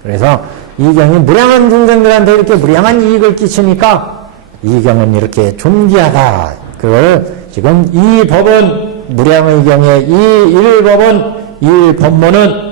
그래서 이 경이 무량한 중생들한테 이렇게 무량한 이익을 끼치니까 이 경은 이렇게 존귀하다. 그걸 지금 이 법은 무량의 경의 이 일법은 이 법문은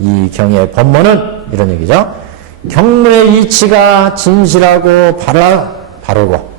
이 경의 법문은 이런 얘기죠. 경문의 이치가 진실하고 바르고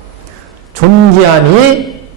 존귀하니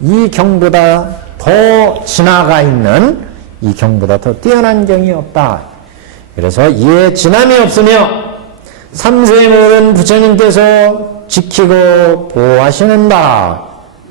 이 경보다 더 지나가 있는 이 경보다 더 뛰어난 경이 없다. 그래서 이에 진함이 없으며 삼세 모든 부처님께서 지키고 보호하시는다.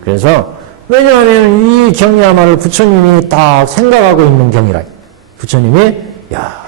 그래서 왜냐하면 이 경이야말로 부처님이 딱 생각하고 있는 경이라. 부처님이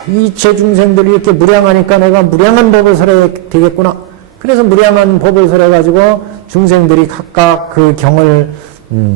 이 제 중생들이 이렇게 무량하니까 내가 무량한 법을 설해야 되겠구나. 그래서 무량한 법을 설해가지고 중생들이 각각 그 경을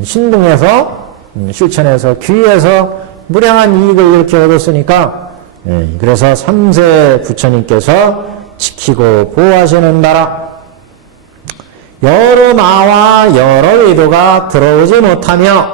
신봉해서 실천해서 귀해서 무량한 이익을 이렇게 얻었으니까 그래서 삼세 부처님께서 지키고 보호하시는 나라. 여러 마와 여러 의도가 들어오지 못하며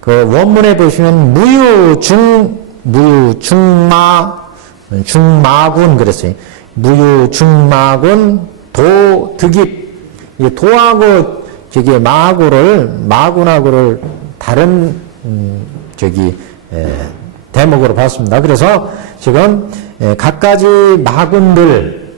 그 원문에 보시면 중마군 그랬어요. 무유중마군 도득입. 이 도하고 저기 마군하고를 다른 대목으로 봤습니다. 그래서 지금 각가지 마군들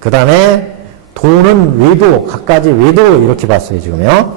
그 다음에 도는 외도, 각가지 외도 이렇게 봤어요, 지금요.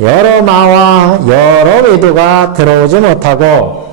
여러 마와 여러 외도가 들어오지 못하고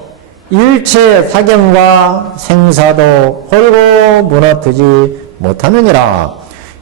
일체 사경과 생사도 홀고 무너뜨지 못하느니라.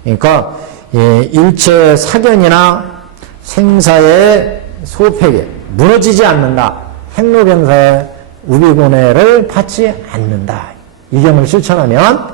그러니까 일체 사견이나 생사의 소패에 무너지지 않는다. 행로병사의 우비고뇌를 받지 않는다. 이 경을 실천하면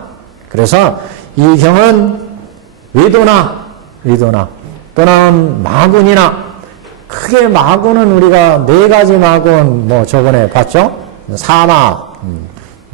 그래서 이 경은 외도나 또는 마군이나 크게 마군은 우리가 네 가지 마군 저번에 봤죠? 사마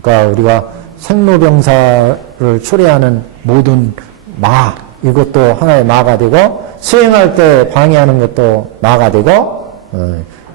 그러니까 우리가 생로병사를 초래하는 모든 마 이것도 하나의 마가 되고 수행할 때 방해하는 것도 마가 되고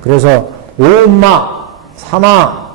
그래서 오마 사마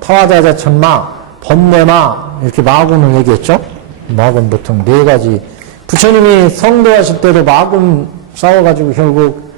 타화자자천마 법매마 이렇게 마군을 얘기했죠. 마군 보통 네 가지. 부처님이 성도하실 때도 마군 싸워가지고 결국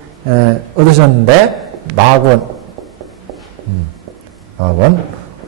얻으셨는데 마군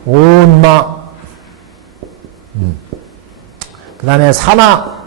온마 그 다음에 사마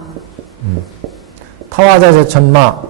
타화자재천마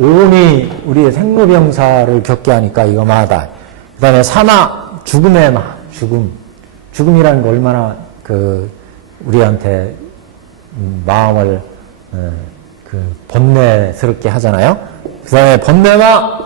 오온이 우리의 생로병사를 겪게 하니까 이거 마다. 그 다음에 사마, 죽음의 마, 죽음이라는 거 얼마나 우리한테 마음을 번뇌스럽게 하잖아요. 그 다음에 번뇌마,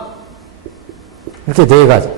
이렇게 네 가지.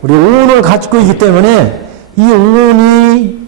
우리 오온을 가지고 있기 때문에 이 오온이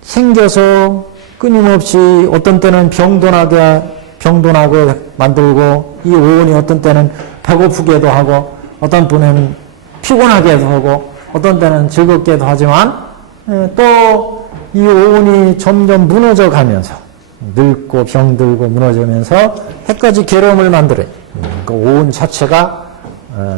생겨서 끊임없이 어떤 때는 병도나게 만들고, 이 오온이 어떤 때는 배고프게도 하고, 어떤 분은 피곤하게도 하고, 어떤 때는 즐겁게도 하지만, 또 이 오온이 점점 무너져 가면서, 늙고 병들고 무너지면서 해까지 괴로움을 만들어요. 그 오온 자체가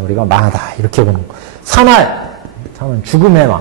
우리가 마다 이렇게 보는 거. 사나이, 참은 죽음의 마.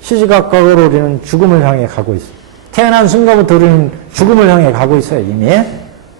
시시각각으로 우리는 죽음을 향해 가고 있어요. 태어난 순간부터 우리는 죽음을 향해 가고 있어요, 이미.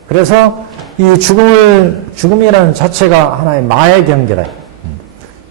그래서 이 죽음이라는 자체가 하나의 마의 경계다.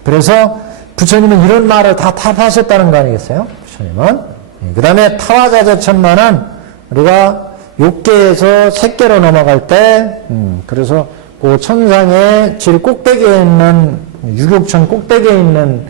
그래서 부처님은 이런 말을 다 답하셨다는 거 아니겠어요? 부처님은. 그 다음에 타화자재천마는 우리가 6계에서 3계로 넘어갈 때, 그래서 그 천상의 제일 꼭대기에 있는, 유격천 꼭대기에 있는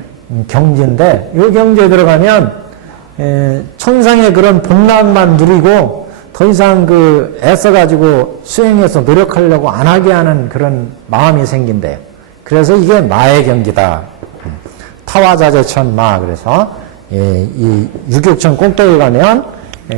경지인데, 이 경지에 들어가면, 천상의 그런 복락만 누리고, 더 이상 애써가지고 수행해서 노력하려고 안 하게 하는 그런 마음이 생긴대요. 그래서 이게 마의 경기다. 타화자재천마. 그래서, 이 유격천 꼭대기에 가면,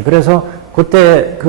그래서 그때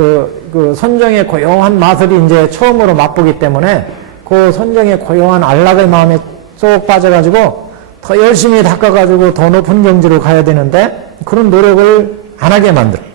선정의 고요한 맛을 이제 처음으로 맛보기 때문에 그 선정의 고요한 안락의 마음에 쏙 빠져가지고 더 열심히 닦아가지고 더 높은 경지로 가야 되는데 그런 노력을 안 하게 만들어요.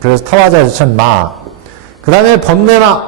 그래서 타화자재천 마. 그 다음에 번뇌마.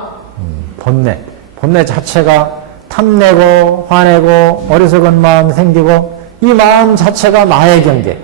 번뇌 자체가 탐내고 화내고 어리석은 마음 생기고 이 마음 자체가 마의 경계.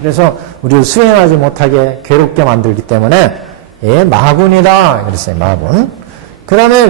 그래서 우리를 수행하지 못하게 괴롭게 만들기 때문에 마군이다 그랬어요. 마군. 그 다음에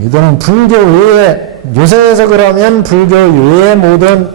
위도는 불교 외에 요새에서 그러면 불교 외의 모든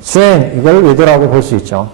수행 이걸 위도라고 볼 수 있죠.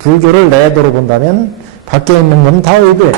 불교를 내도로 본다면 밖에 있는 건 다 위도예요.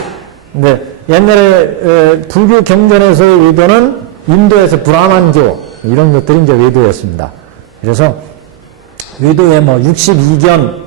근데 옛날에 불교 경전에서의 위도는 인도에서 브라만교 이런 것들이 이제 위도였습니다. 그래서 위도에 62견,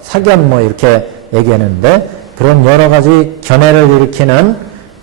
사견 이렇게 얘기하는데 그런 여러 가지 견해를 일으키는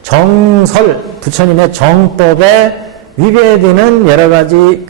정설, 부처님의 정법에 위배되는 여러 가지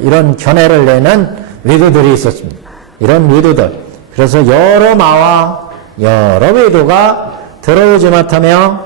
이런 견해를 내는 위도들이 있었습니다. 이런 위도들. 그래서 여러 마와 여러 위도가 들어오지 못하며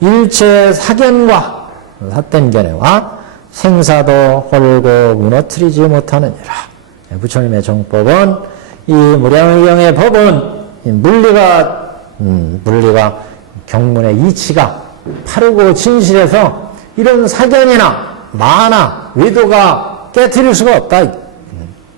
일체 사견과 삿된 견해와 생사도 홀고 무너뜨리지 못하느니라. 부처님의 정법은 이 무량의경의 법은 물리가 경문의 이치가 바르고 진실해서 이런 사견이나 마나 위도가 깨트릴 수가 없다.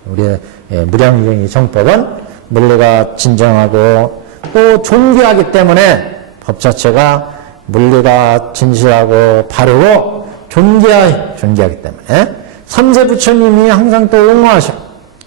우리의 무량의경의 정법은 물리가 진정하고 또 존귀하기 때문에 법 자체가 물리가 진실하고 바르고 존귀하기 때문에 삼세 부처님이 항상 또 옹호하셔.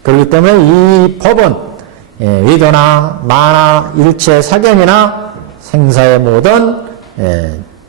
그렇기 때문에 이 법은 위도나 마나 일체 사견이나 생사의 모든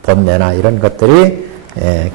번뇌나 이런 것들이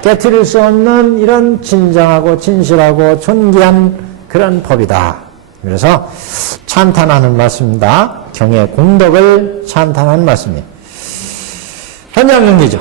깨트릴 수 없는 이런 진정하고 진실하고 존귀한 그런 법이다. 그래서 찬탄하는 말씀입니다. 경의 공덕을 찬탄하는 말씀이에요. 현장경기죠.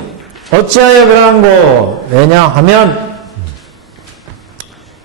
어찌하여 그러한고? 왜냐하면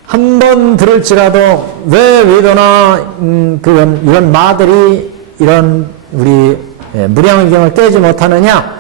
한 번 들을지라도 왜 위도나 이런 마들이 이런 우리 무량의경을 깨지 못하느냐?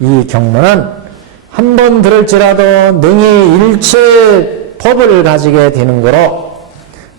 이 경문은 한 번 들을지라도 능히 일체 법을 가지게 되는 거로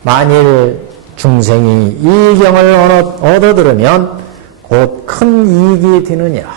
만일 중생이 이 경을 얻어 들으면 곧 큰 이익이 되느니라.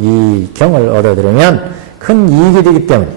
이 경을 얻어 들으면 큰 이익이 되기 때문에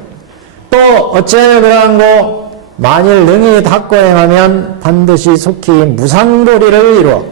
또 어찌하여 그러한고? 만일 능히 닦고 행하면 반드시 속히 무상보리를 이루어.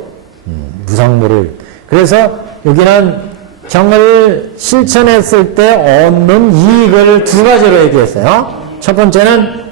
무상보리를. 그래서 여기는 경을 실천했을 때 얻는 이익을 두 가지로 얘기했어요. 첫 번째는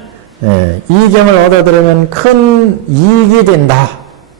이 경을 얻어 들으면 큰 이익이 된다.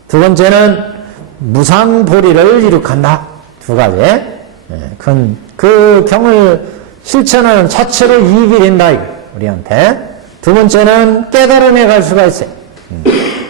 두 번째는 무상보리를 이룩한다. 두 가지. 그 경을 실천하는 자체로 이익이 된다, 이거, 우리한테. 두 번째는 깨달음에 갈 수가 있어요.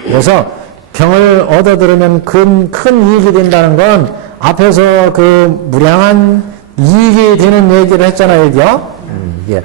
그래서 경을 얻어 들으면 큰 이익이 된다는 건 앞에서 그 무량한 이익이 되는 얘기를 했잖아요, 여기요. 예.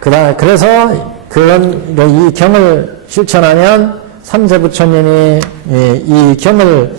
그래서 이 경을 실천하면 삼세 부처님이 이 경을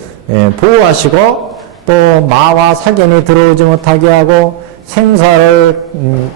보호하시고 또 마와 사견이 들어오지 못하게 하고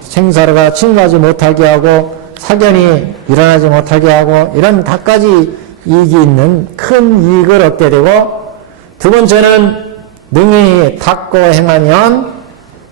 생사가 침투하지 못하게 하고 사견이 일어나지 못하게 하고 이런 다까지 이익이 있는 큰 이익을 얻게 되고, 두 번째는 능히 닦고 행하면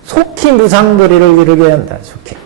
속히 무상도리를 이루게 한다. 속히.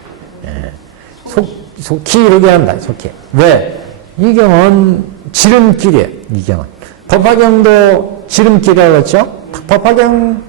속히 이루게 한다. 속히. 왜? 이 경은 지름길이에요. 이 경은. 법화경도 지름길이라고 했죠. 법화경,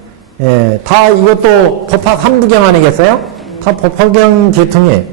다 이것도 법화 3부경 아니겠어요? 다 법화경 계통이에요.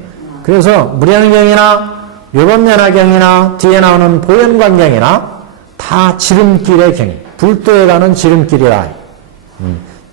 그래서 무량경이나 요법연화경이나 뒤에 나오는 보현광경이나 다 지름길의 경이, 불도에 가는 지름길이라.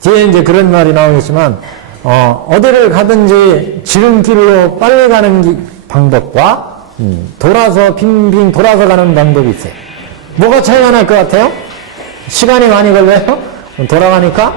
뒤에 이제 그런 말이 나오겠지만, 어디를 가든지 지름길로 빨리 가는 방법과, 돌아서, 빙빙 돌아서 가는 방법이 있어요. 뭐가 차이가 날 것 같아요? 시간이 많이 걸려요? 돌아가니까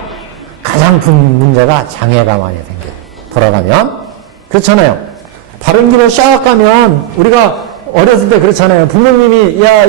가장 큰 문제가 장애가 많이 생겨요. 돌아가면. 그렇잖아요. 바른 길로 샥 가면, 우리가 어렸을 때 그렇잖아요. 부모님이, 야,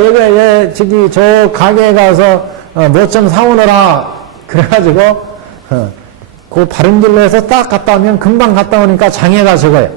저기, 저 가게에 가서, 뭐 좀 사오너라. 그래가지고, 그 바른 길로 해서 딱 갔다 오면 금방 갔다 오니까 장애가 적어요.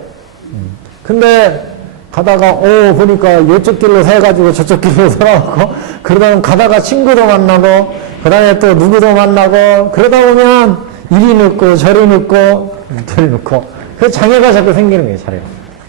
근데, 가다가, 보니까 이쪽 길로 세가지고 저쪽 길로 돌아오고, 그러다 가다가 친구도 만나고, 그 다음에 또 누구도 만나고, 그러다 보면, 이리 늦고, 저리 늦고, 저리 늦고, 그 장애가 자꾸 생기는 거예요, 차례.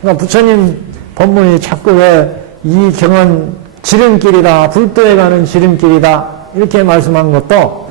그러니까 부처님 법문이 자꾸 왜 이 경은 지름길이다, 불도에 가는 지름길이다, 이렇게 말씀한 것도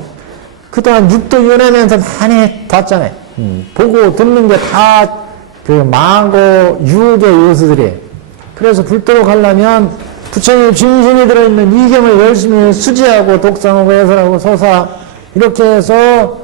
그동안 육도 윤회면서 많이 봤잖아요. 보고 듣는 게 다 그 마고 유혹의 요소들이에요. 그래서 불도로 가려면 부처님 진심이 들어있는 이 경을 열심히 수지하고 독상하고 해설하고 서사 이렇게 해서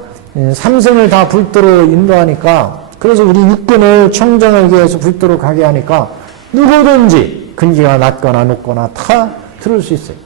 삼성을 다 불도로 인도하니까, 그래서 우리 육근을 청정하기 위해서 불도로 가게 하니까 누구든지 근기가 낮거나 높거나 다 들을 수 있어요.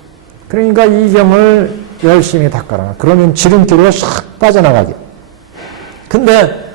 그러니까 이 경을 열심히 닦아라. 그러면 지름길로 싹 빠져나가게. 근데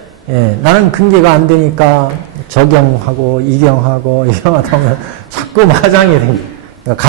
나는 근기가 안 되니까 저경하고 이경하고 이경하다 보면 자꾸 마장이 생겨. 그러니까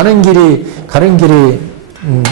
가는 길이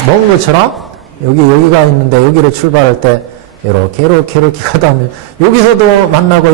먼 것처럼 여기가 있는데 여기를 출발할 때 이렇게 가다 보면 여기서도 만나고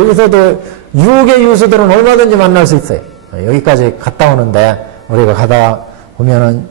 여기서도 유혹의 요소들은 얼마든지 만날 수 있어요. 여기까지 갔다 오는데 우리가 가다 보면은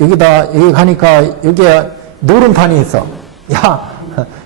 여기 가니까 여기에 노름판이 있어. 야,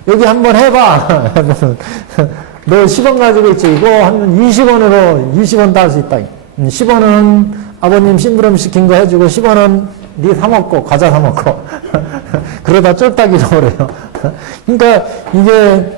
여기 한번 해봐. 너 10원 가지고 있지. 이거 하면 20원 딸 수 있다. 10원은 아버님 심부름 시킨 거 해주고 10원은 네 사먹고 과자 사먹고 그러다 쫄딱 잃어버려요. 그러니까 이게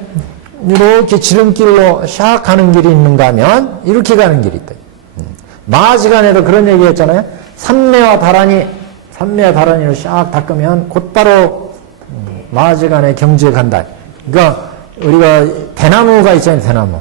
이렇게 지름길로 샥 가는 길이 있는가 하면 이렇게 가는 길이 있다. 마하지간에도 그런 얘기 했잖아요. 삼매와 다란이로 샥 닦으면 곧바로 마하지간의 경지에 간다. 그러니까 우리가 대나무가 있잖아요. 대나무.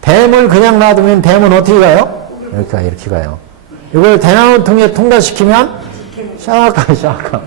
뱀을 그냥 놔두면 뱀은 어떻게 가요? 이렇게 가요. 이걸 대나무 통에 통과시키면 샥 가.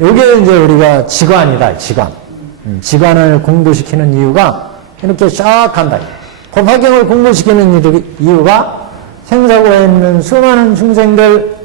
이게 이제 우리가 지관이다. 지관을 공부시키는 이유가 이렇게 샥 간다. 법화경을 공부시키는 이유가 생사고에 있는 수많은 중생들,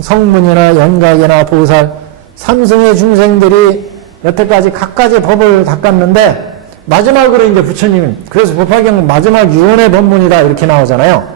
성문이나 연각이나 보살, 삼승의 중생들이 여태까지 각가지 법을 닦았는데 마지막으로 이제 부처님은, 그래서 법화경 마지막 유언의 법문이다 이렇게 나오잖아요.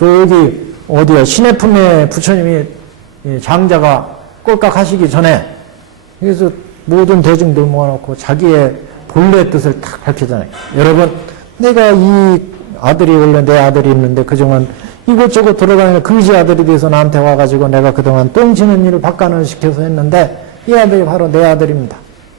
여기 어디야 신해품에 부처님이 장자가 꼴깍 하시기 전에 그래서 모든 대중들 모아놓고 자기의 본래의 뜻을 딱 밝히잖아요. 여러분, 내가 이 아들이 원래 내 아들이 있는데 그동안 이곳저곳 돌아다니는 거지 아들이 돼서 나한테 와가지고 내가 그동안 똥치는 일을 박간을 시켜서 했는데 이 아들이 바로 내 아들입니다.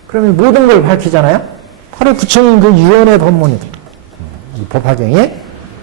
그러면 모든 걸 밝히잖아요. 바로 부처님 그 유언의 법문이다. 이 법화경이.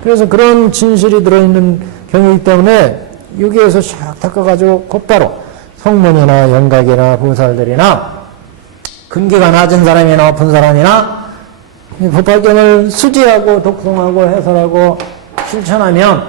그래서 그런 진실이 들어있는 경이기 때문에 여기에서 샥 닦아가지고 곧바로 성문이나 연각이나 보살들이나 근기가 낮은 사람이나 높은 사람이나 이 법화경을 수지하고 독송하고 해설하고 실천하면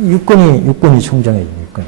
육군이 청정해집니다. 육군이.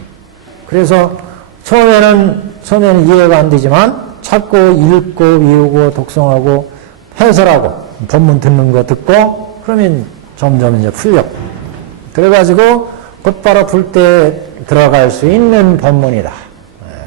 그래서 처음에는 이해가 안 되지만 자꾸 읽고 외우고 독송하고 해설하고 본문 듣는 거 듣고 그러면 점점 이제 풀려. 그래가지고 곧바로 불때에 들어갈 수 있는 법문이다.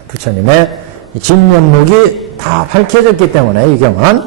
부처님의 진면목이 다 밝혀졌기 때문에 이 경은.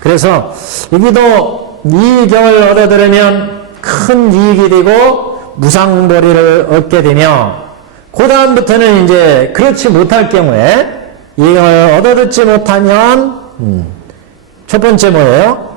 그래서 여기도 이 경을 얻어들으면 큰 이익이 되고 무상도리를 얻게 되며 그 다음부터는 이제 그렇지 못할 경우에 이 경을 얻어듣지 못하면 첫 번째 뭐예요?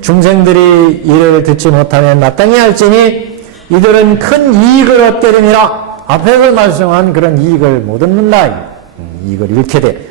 중생들이 이를 듣지 못하면 마땅히 할지니 이들은 큰 이익을 얻게 됩니다. 앞에서 말씀한 그런 이익을 못 얻는다. 이익을 잃게 돼.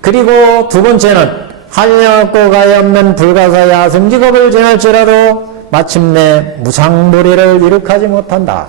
그리고 두 번째는 한량없고 가히 없는 불가사 야승직업을 지날지라도 마침내 무상도리를 이룩하지 못한다.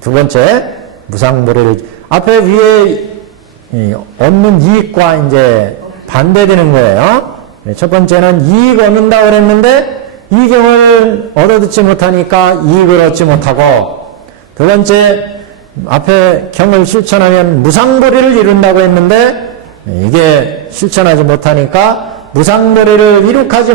두 번째 무상도리를 앞에 위에 얻는 이익과 이제 반대되는 거예요. 첫 번째는 이익 얻는다고 그랬는데 이 경을 얻어듣지 못하니까 이익을 얻지 못하고, 두 번째 앞에 경을 실천하면 무상도리를 이룬다고 했는데 이게 실천하지 못하니까 무상도리를 이룩하지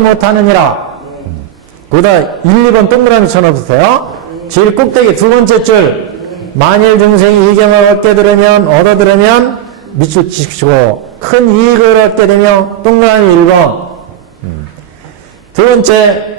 못하느니라. 거기다 1, 2번 동그라미 쳐놓으세요. 제일 꼭대기 두 번째 줄, 만일 중생이 이 경을 얻어들으면 밑줄 치시고 큰 이익을 얻게 되며 동그라미 1번. 두 번째,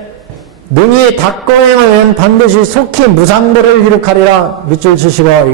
능히 닦고 행하면 반드시 속히 무상도를 이룩하리라. 밑줄 치시고 여기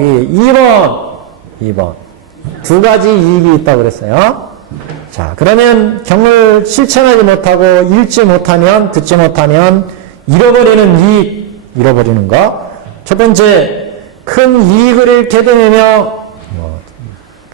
2번. 두 가지 이익이 있다고 그랬어요. 자, 그러면 경을 실천하지 못하고 읽지 못하면, 듣지 못하면 잃어버리는 이익, 잃어버리는 거. 첫 번째, 큰 이익을 잃게 되며,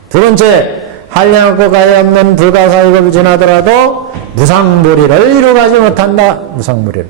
두 번째, 한량없고 가히 없는 불가사의법을 지나더라도 무상도리를 이루가지 못한다. 무상도리를.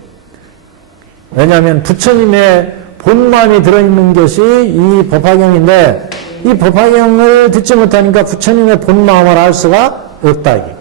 왜냐하면 부처님의 본마음이 들어있는 것이 이 법화경인데 이 법화경을 듣지 못하니까 부처님의 본마음을 알 수가 없다. 이게.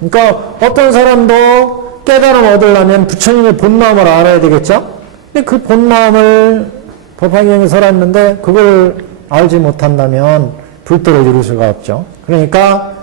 그러니까 어떤 사람도 깨달음 얻으려면 부처님의 본마음을 알아야 되겠죠? 근데 그 본마음을 법화경에 설했는데 그걸 알지 못한다면 불도를 이룰 수가 없죠. 그러니까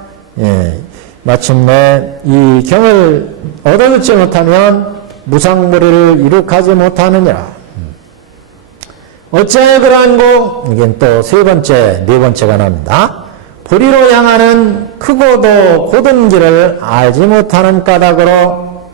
마침내 이 경을 얻어듣지 못하면 무상도리를 이룩하지 못하느니라. 어찌하여 그러한고? 이게 또 세 번째, 네 번째가 나옵니다. 보리로 향하는 크고도 고든 길을 알지 못하는 까닭으로.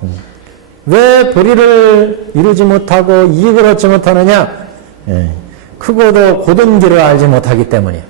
왜 보리를 이루지 못하고 이익을 얻지 못하느냐? 크고도 고든 길을 알지 못하기 때문이에요.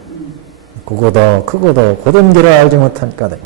크고도 고든 길을 알지 못한 까닭.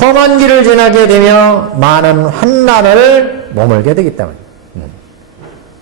험한 길을 지나게 되며 많은 환난을 머물게 되기 때문에.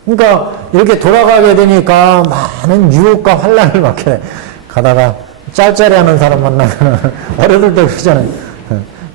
그러니까 이렇게 돌아가게 되니까 많은 유혹과 환난을 받게 돼. 가다가 짤짤이 하는 사람 만나면 어렸을 때 그러잖아요.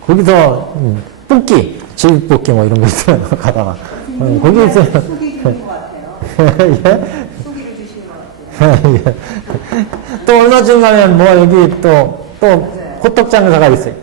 거기서 뽑기, 제육뽑기 뭐 이런 거 있어요. 가다가 거기 있어요. 속이 주는 것 같아요. 예? 속이를 주시는 것 같아요. 예. 또 얼마쯤 가면 뭐 여기 또 호떡 장사가 있어요.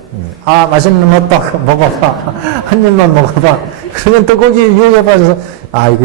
아, 맛있는 호떡 먹어봐. 한 입만 먹어봐. 그러면 또 거기 유혹에 빠져서, 아, 이거,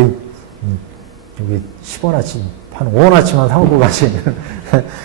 여기 10원어치, 한 5원어치만 사먹고 가시.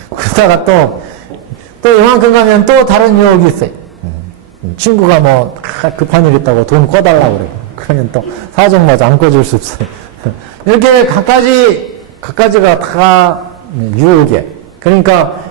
그러다가 또 이만큼 가면 또 다른 유혹이 있어요. 친구가 뭐, 급한 일 있다고 돈 꿔달라고 그래요. 그러면 또 사정마저 안 꿔줄 수 없어요. 이렇게 각가지가 다 유혹이에요. 그러니까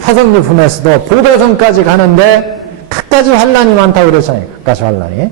화성유품에서도 보배성까지 가는데 각가지 환란이 많다고 그랬잖아요. 각가지 환란이.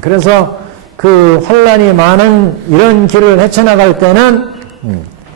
그래서 그 환란이 많은 이런 길을 헤쳐나갈 때는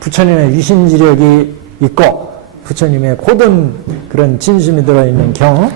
부처님의 유심지력이 있고 부처님의 고든 그런 진심이 들어있는 경,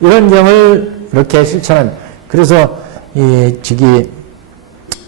이런 경을 이렇게 실천한. 그래서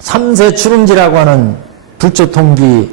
삼세 출음지라고 하는 불조통기,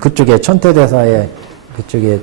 그쪽에 천태대사의 그쪽에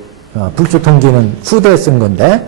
불조통기는 후대에 쓴 건데,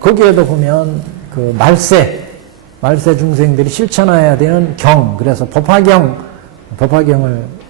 거기에도 보면 그 말세 중생들이 실천해야 되는 경, 그래서 법화경을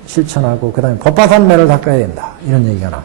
실천하고 그 다음에 법화산매를 닦아야 된다, 이런 얘기가 나와요.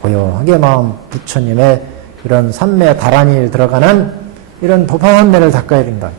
고요하게 마음 부처님의 이런 산매 다란이 들어가는 이런 법화산매를 닦아야 된다.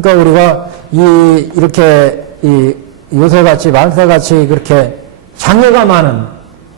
그러니까 우리가 이렇게 요새같이 말세같이 그렇게 장애가 많은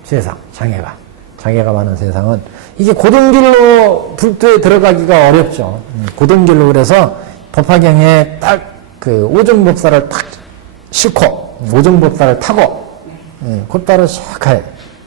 세상, 장애가 많은 세상은 이게 고등길로 불도에 들어가기가 어렵죠. 고등길로 그래서 법화경에 딱 그 오정법사를 탁 싣고 오정법사를 타고 곧바로 시작해.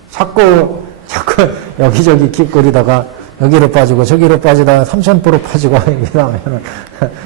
자꾸 여기저기 깃거리다가 여기로 빠지고 저기로 빠지다가 삼천포로 빠지고 이렇게 하면은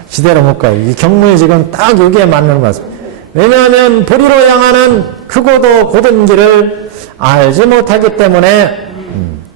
지대로 못 가요. 이 경무에 지금 딱 여기에 맞는 것 같습니다. 왜냐하면 보리로 향하는 크고도 고든 길을 알지 못하기 때문에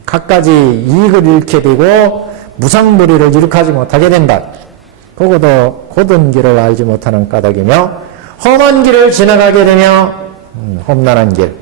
갖가지 이익을 잃게 되고 무상보리를 이룩하지 못하게 된다. 크고도 고든 길을 알지 못하는 까닭이며 험한 길을 지나가게 되며 험난한 길,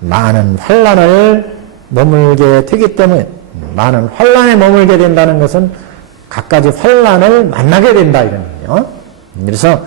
많은 환난을 머물게 되기 때문에 많은 환난에 머물게 된다는 것은 갖가지 환난을 만나게 된다 이런 거예요. 그래서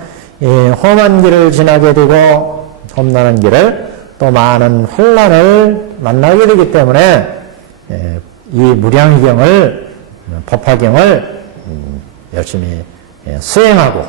험한 길을 지나게 되고 험난한 길을 또 많은 환난을 만나게 되기 때문에 이 무량경을 법화경을 열심히 수행하고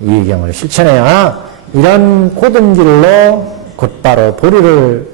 이 경을 실천해야 이런 고든 길로 곧바로 보리를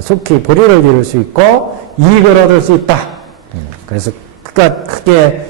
속히 보리를 이룰 수 있고 이익을 얻을 수 있다. 그래서 크게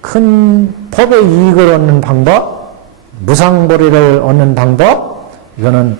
큰 법의 이익을 얻는 방법, 무상보리를 얻는 방법, 이거는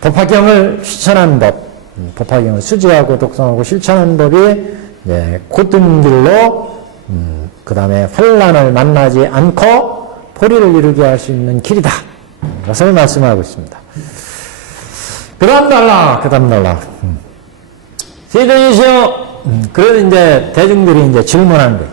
법화경을 실천하는 법, 법화경을 수지하고 독성하고 실천하는 법이 고든 길로 그 다음에 환난을 만나지 않고 보리를 이루게 할 수 있는 길이다. 이것을 말씀하고 있습니다. 그 다음 날라. 세존이시여, 그래도 이제 대중들이 이제 질문하는 거예요.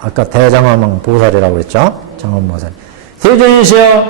아까 대장엄 보살이라고 했죠? 장엄보살. 세존이시여,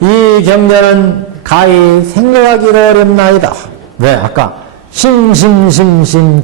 이 경전은 가히 생각하기로 어렵나이다. 왜? 아까 진실진실의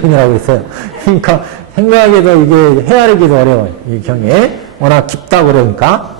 경이라고 했어요. 그러니까 생각하기도 이게 헤아리기도 어려워요. 이 경이 워낙 깊다고 그러니까.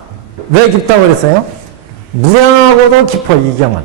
왜 깊다고 그랬어요? 무량하고도 깊어, 이 경은.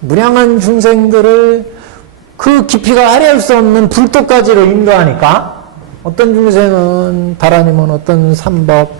무량한 중생들을 그 깊이가 아래할 수 없는 불도까지로 인도하니까 어떤 중생은 다라니면 어떤 삼법,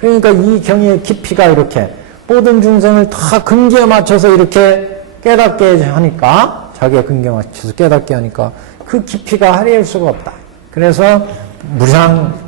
그러니까 이 경의 깊이가 이렇게 모든 중생을 다 근기에 맞춰서 이렇게 깨닫게 하니까, 자기의 근기에 맞춰서 깨닫게 하니까 그 깊이가 아래할 수가 없다. 그래서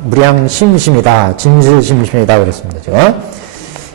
무량심심이다, 진실심심이다 그랬습니다. 지금.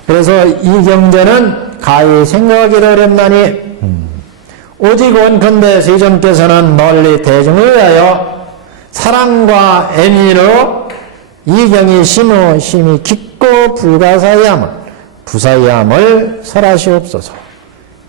그래서 이 경전은 가히 생각하기도 어렵나니 오직 원컨대 세존께서는 멀리 대중을 위하여 사랑과 애민으로 이 경이 심히 깊고 부사이함을 설하시옵소서.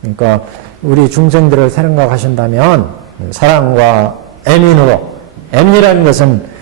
그러니까 우리 중생들을 생각하신다면 사랑과 애민으로, 애민이라는 것은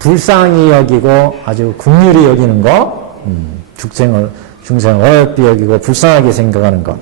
불쌍히 여기고 아주 긍휼히 여기는 거, 중생을 어렵게 여기고 불쌍하게 생각하는 것.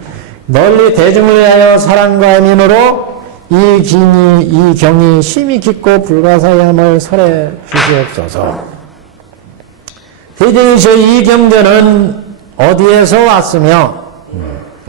널리 대중을 위하여 사랑과 애민으로 이 경이 심히 깊고 불가사의함을 설해 주시옵소서. 대중이시여, 이 경전은 어디에서 왔으며,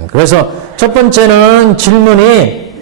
그래서 첫 번째는 질문이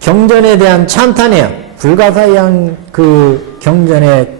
경전에 대한 찬탄이에요. 불가사의한 그 경전의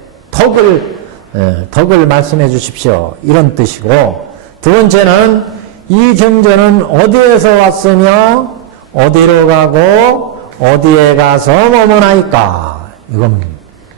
덕을 말씀해 주십시오, 이런 뜻이고, 두 번째는 이 경전은 어디에서 왔으며 어디로 가고 어디에 가서 머무나이까, 이건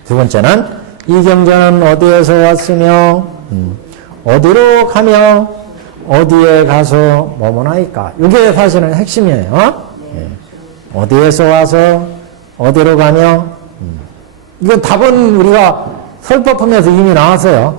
두 번째는 이 경전은 어디에서 왔으며 어디로 가며 어디에 가서 머무나이까, 이게 사실은 핵심이에요. 어디에서 와서 어디로 가며, 이건 답은 우리가 설법하면서 이미 나왔어요.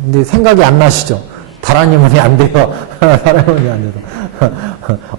근데 생각이 안 나시죠? 다라니문이 안 돼요. 다라니문이 안 돼서.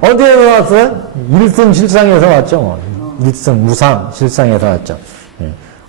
어디에서 왔어요? 일승 실상에서 왔죠. 뭐. 일승, 무상, 실상에서 왔죠.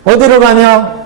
어디로 가냐?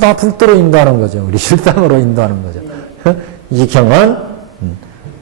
다 불도로 인도하는 거죠. 우리 실상으로 인도하는 거죠. 이 경은.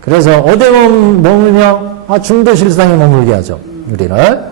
그래서 어디에 머물며? 중도 실상에 머물게 하죠, 우리를.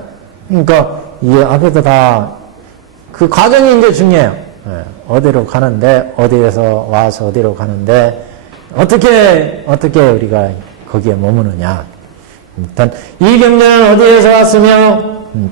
그러니까 이 앞에서 다 그 과정이 이제 중요해요. 어디로 가는데, 어디에서 와서 어디로 가는데, 어떻게 우리가 거기에 머무느냐. 일단, 이 경전은 어디에서 왔으며,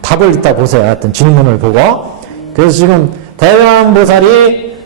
답을 이따 보세요. 하여튼 질문을 보고. 그래서 지금 대장보살이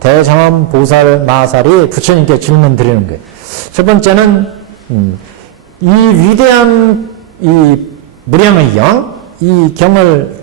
대장엄 보살 마살이 부처님께 질문 드리는 거예요. 첫 번째는, 이 위대한 이 무량의 경, 이 경을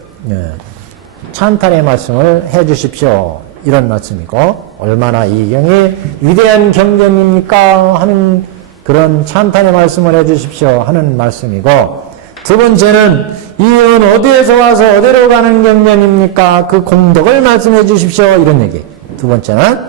찬탄의 말씀을 해 주십시오. 이런 말씀이고, 얼마나 이 경이 위대한 경전입니까? 하는 그런 찬탄의 말씀을 해 주십시오. 하는 말씀이고, 두 번째는 이 경은 어디에서 와서 어디로 가는 경전입니까? 그 공덕을 말씀해 주십시오. 이런 얘기. 두 번째는,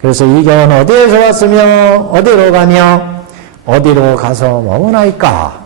그래서 이 경은 어디에서 왔으며 어디로 가며 어디로 가서 머무나이까?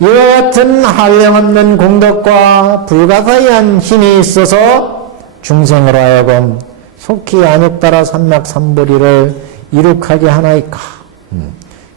이와 같은 한량없는 공덕과 불가사의한 힘이 있어서 중생으로 하여금 속히 안욕따라 삼맥삼불이를 이룩하게 하나이까?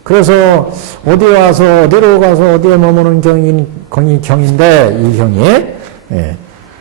그래서 어디 와서 어디로 가서 어디에 머무는 경인데 이 경이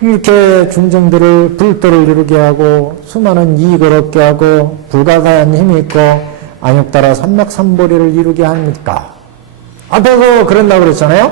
이렇게 중생들을 불도를 이루게 하고 수많은 이익을 얻게 하고 불가사의한 힘이 있고 안욕따라 삼맥삼불이를 이루게 합니까? 앞에서 그런다고 그랬잖아요.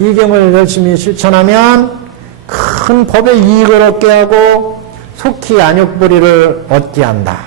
이 경을 열심히 실천하면 큰 법의 이익을 얻게 하고 속히 안욕불이를 얻게 한다.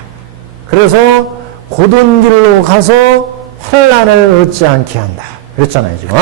그래서 고든 길로 가서 환란을 얻지 않게 한다. 그랬잖아요, 지금.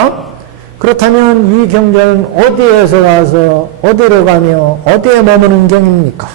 그렇다면 이 경전은 어디에서 와서 어디로 가며 어디에 머무는 경입니까?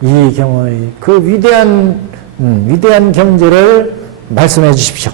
이 경의 그 위대한 경제를 말씀해 주십시오.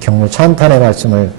경무 찬탄의 말씀을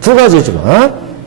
두 가지 지금.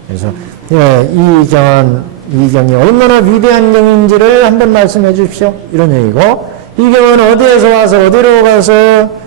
그래서 이 경이 얼마나 위대한 경인지를 한번 말씀해 주십시오. 이런 얘기고, 이 경은 어디에서 와서 어디로 가서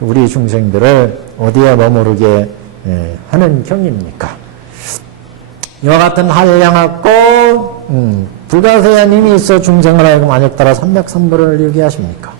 우리 중생들을 어디에 머무르게 하는 경입니까? 이와 같은 한량하고 불가사의한 힘이 있어 중생을 하여금 안욕따라 삼맥삼불을 이루게 하십니까?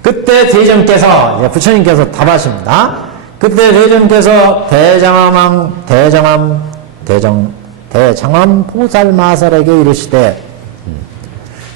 그때 대전께서, 부처님께서 답하십니다. 그때 대전께서 대장암 보살 마살에게 이르시되,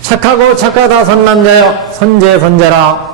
착하고 착하다 선남자여, 선제라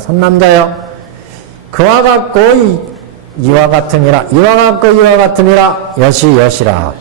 선남자여, 그와 같고 이와 같으니라 여시라.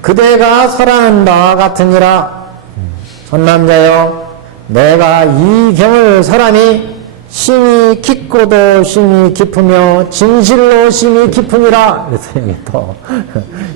그대가 설하는 바와 같으니라. 선남자여, 내가 이 경을 설하니 심히 깊고도 심히 깊으며 진실로 심히 깊으니라. 그래서 여기 또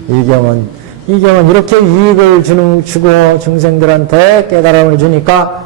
이 경은 이렇게 이익을 주고 중생들한테 깨달음을 주니까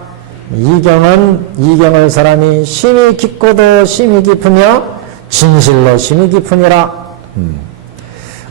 이 경을 사람이 심히 깊고도 심히 깊으며 진실로 심히 깊으니라.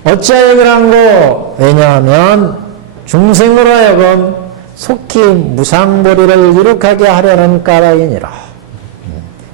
어찌하여 그런고? 왜냐하면 중생으로 하여금 속히 무상보리를 이룩하게 하려는 까닭이니라.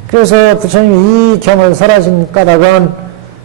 그래서 부처님이 이 경을 설하신 까닭은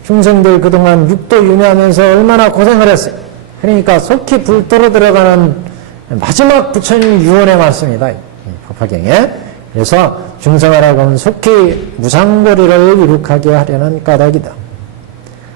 중생들 그동안 육도 윤회하면서 얼마나 고생을 했어요. 그러니까 속히 불도로 들어가는 마지막 부처님 유언의 말씀이다. 법화경에. 그래서 중생을 하여금 속히 무상보리를 이룩하게 하려는 까닭이다.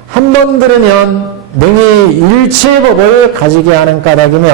한 번 들으면 능히 일체법을 가지게 하는 까닭이며,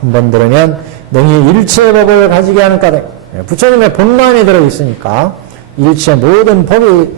한 번 들으면 능히 일체법을 가지게 하는 까닭. 부처님의 본마음이 들어있으니까 일체 모든 법이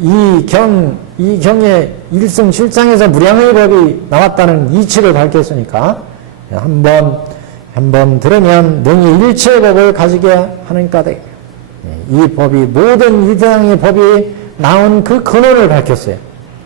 이 경의 일승실상에서 무량의 법이 나왔다는 이치를 밝혔으니까 한 번 들으면 능히 일체의 법을 가지게 하는 까닭. 이 법이 모든 위대한 법이 나온 그 근원을 밝혔어요.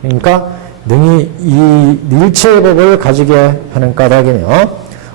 그러니까 능히 이 일체의 법을 가지게 하는 까닭이며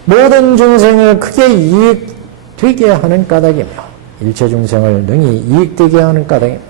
모든 중생을 크게 이익되게 하는 까닭이며 일체 중생을 능히 이익되게 하는 까닭입니다.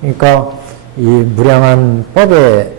그러니까 이 무량한 법에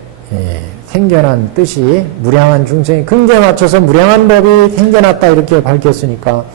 생겨난 뜻이 무량한 중생이 근기에 맞춰서 무량한 법이 생겨났다 이렇게 밝혔으니까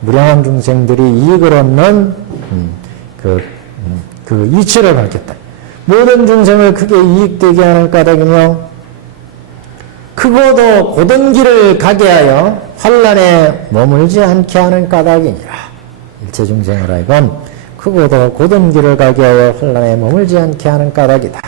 무량한 중생들이 이익을 얻는 그 이치를 밝혔다. 모든 중생을 크게 이익되게 하는 까닭이며 크고도 고든 길을 가게 하여 환란에 머물지 않게 하는 까닭이니라. 일체 중생을 하여금 크고도 고든 길을 가게 하여 환란에 머물지 않게 하는 까닭이다.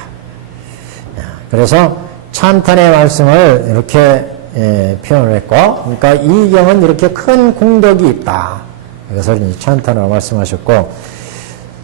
그래서 찬탄의 말씀을 이렇게 표현을 했고, 그러니까 이 경은 이렇게 큰 공덕이 있다. 이것을 찬탄으로 말씀하셨고,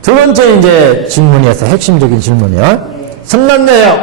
두 번째 이제 질문이어서 핵심적인 질문이요. 선남자여,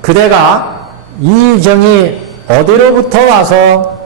그대가 이 경이 어디로부터 와서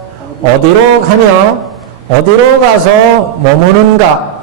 어디로 가며 어디로 가서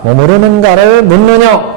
머무르는가를 묻느냐.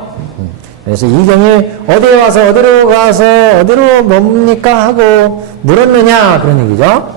그래서 이 경이 어디에 와서 어디로 가서 어디로 뭡니까 하고 물었느냐 그런 얘기죠.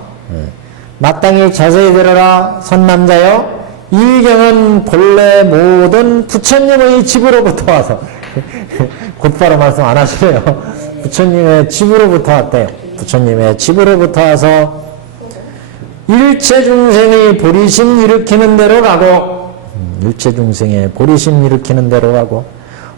마땅히 자세히 들어라 선남자여, 이 경은 본래 모든 부처님의 집으로부터 와서 곧바로 말씀 안 하시네요. 부처님의 집으로부터 왔대요. 부처님의 집으로부터 와서 일체 중생의 보리심 일으키는 대로 가고, 일체 중생의 보리심 일으키는 대로 가고,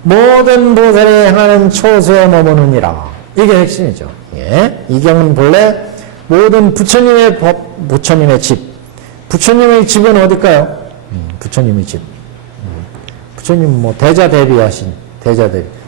모든 보살이 행하는 초소에 머무느니라. 이게 핵심이죠. 예. 이 경은 본래 모든 부처님의 법, 부처님의 집. 부처님의 집은 어딜까요? 부처님의 집. 부처님 뭐 대자대비하신,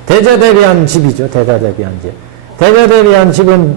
대자대비한 집이죠. 대자대비한 집. 대자대비한 집은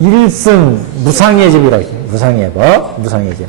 일승 무상의 집이라고 해요. 무상의 법, 무상의 집.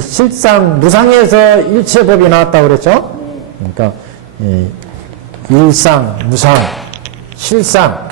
실상 무상에서 일체법이 나왔다고 그랬죠? 그러니까 일상, 무상, 실상.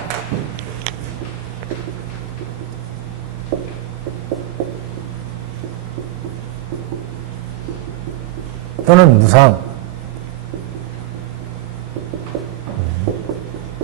또는 무상.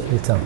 실상.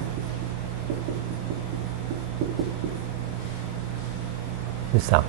실상.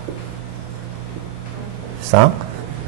실상.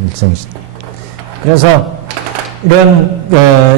일상. 그래서 이런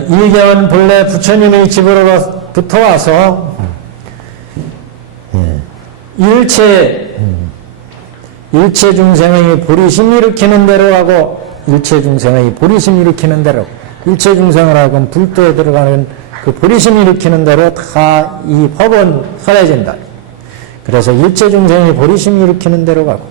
일견 본래 부처님의 집으로부터 와서 일체 중생의 보리심 일으키는 대로 하고, 일체 중생의 보리심 일으키는 대로, 일체 중생을 하고 불도에 들어가는 그 보리심 일으키는 대로 다 이 법은 설해진다. 그래서 일체 중생의 보리심 일으키는 대로 가고,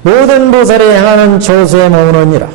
모든 보살이 행하는 초소에 머무느니라.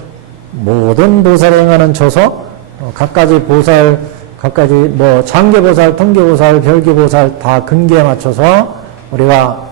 모든 보살이 행하는 초소, 각가지 보살, 각가지 뭐 장계보살, 통계보살, 별계보살 다 근기에 맞춰서 우리가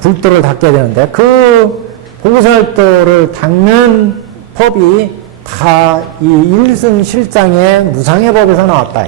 불도를 닦게 되는데, 그 보살도를 닦는 법이 다 이 일승실상의 무상의 법에서 나왔다.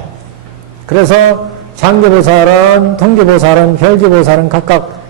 그래서 장계보살은, 통계보살은, 별계보살은 각각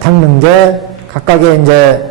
닦는 게 각각의 이제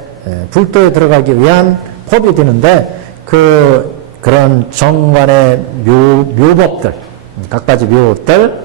불도에 들어가기 위한 법이 되는데, 그런 정관의 묘법들, 각가지 묘법들,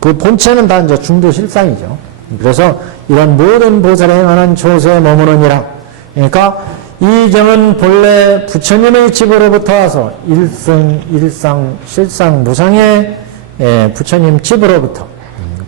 그 본체는 다 이제 중도실상이죠. 그래서 이런 모든 보살에 행하는 초소에 머무느니라. 그러니까 이 경은 본래 부처님의 집으로부터 와서 일승, 일상, 실상, 무상의 부처님 집으로부터,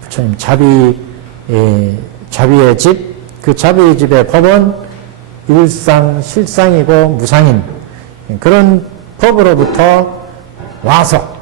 부처님 자비의 집, 그 자비의 집의 법은 일상, 실상이고 무상인 그런 법으로부터 와서,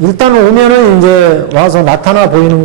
일단 오면은 이제 와서 나타나 있는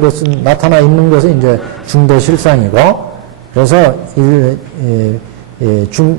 것은 이제 중도 실상이고, 그래서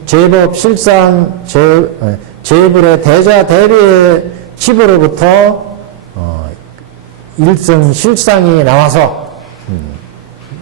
제법 실상, 제불의 대자 대비의 집으로부터 일승 실상이 나와서,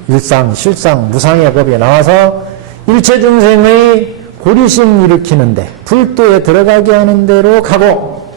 일상, 실상, 무상의 법이 나와서 일체 중생의 고리심 일으키는데, 불도에 들어가게 하는 대로 가고,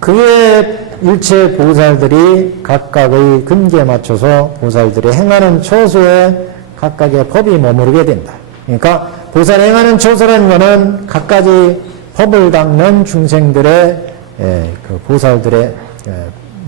그에 일체 보살들이 각각의 근기에 맞춰서 보살들이 행하는 초소에 각각의 법이 머무르게 된다. 그러니까 보살이 행하는 초소라는 것은 각가지 법을 닦는 중생들의 그 보살들의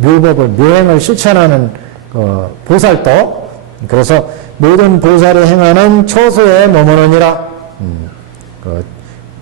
묘법을, 묘행을 실천하는 보살도, 그래서 모든 보살이 행하는 초소에 머무르니라.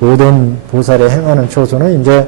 모든 보살이 행하는 초소는 이제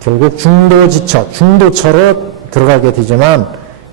결국 중도처로 들어가게 되지만,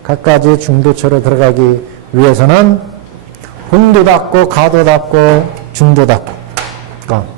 각가지 중도처로 들어가기 위해서는 혼도 닦고, 가도 닦고, 중도 닦고. 그러니까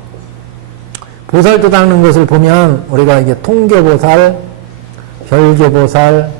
보살도 닦는 것을 보면 우리가 이게 통계보살, 별계보살,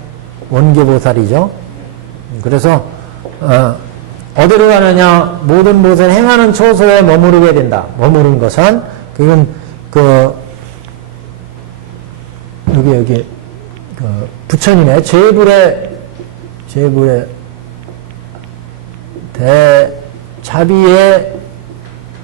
원계보살이죠. 그래서 어디로 가느냐? 모든 보살 행하는 초소에 머무르게 된다. 머무른 것은, 그건 여기 부처님의 제불의 대자비의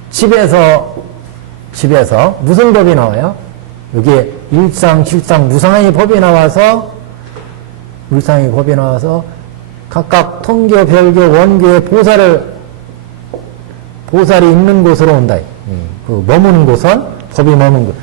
집에서 무슨 법이 나와요? 여기에 일상, 실상, 무상의 법이 나와서, 물상의 법이 나와서 각각 통교, 별교, 원교의 보살이 있는 곳으로 온다. 그 머무는 곳은 법이 머무는 곳.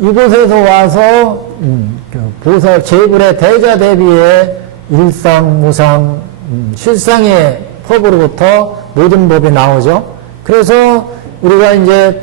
이곳에서 와서 그 보살 제불의 대자 대비의 일상, 무상, 실상의 법으로부터 모든 법이 나오죠. 그래서 우리가 이제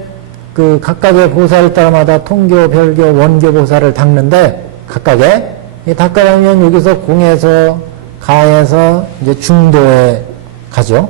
그 각각의 보살 따라마다 통교, 별교, 원교 보살을 닦는데 각각의 닦아 나면 여기서 공에서 가에서 이제 중도에 가죠.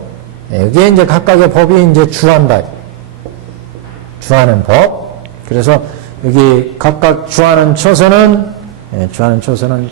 여기에 이제 각각의 법이 이제 주한다. 주하는 법. 그래서 여기 각각 주하는 처소는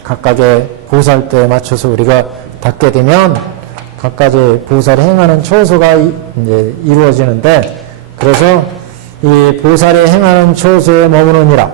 각각의 보살대에 맞춰서 우리가 닦게 되면 각각의 보살이 행하는 처소가 이제 이루어지는데, 그래서 이 보살이 행하는 처소에 머무르니라.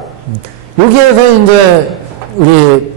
여기에서 이제 우리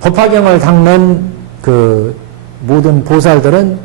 법화경을 닦는 그 모든 보살들은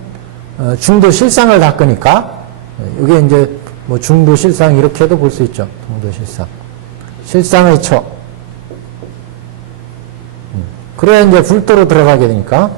중도 실상을 닦으니까, 이게 이제 뭐 중도 실상 이렇게도 볼 수 있죠. 중도 실상. 실상의 처. 그래야 이제 불도로 들어가게 되니까.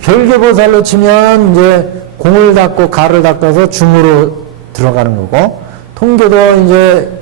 별교보살로 치면 이제 공을 닦고 가를 닦아서 중으로 들어가는 거고, 통교도 이제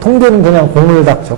통교는 그냥 공을 닦죠.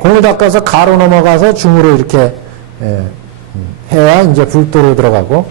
공을 닦아서 가로 넘어가서 중으로 이렇게 해야 이제 불도로 들어가고,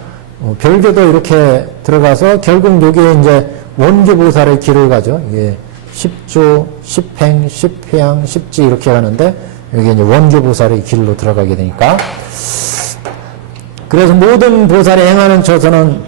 별교도 이렇게 들어가서 결국 여기에 이제 원교보살의 길을 가죠. 이게 십조, 십행, 십회양, 십지 이렇게 가는데, 여기 이제 원교보살의 길로 들어가게 되니까. 그래서 모든 보살이 행하는 처소는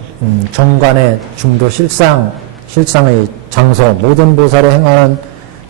정관의 중도 실상의 장소, 모든 보살이 행하는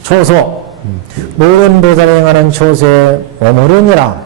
처소, 모든 보살이 행하는 처소에 머무르니라.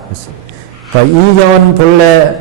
그러니까 이 경은 본래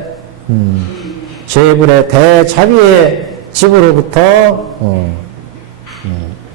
제불의 대자비의 집으로부터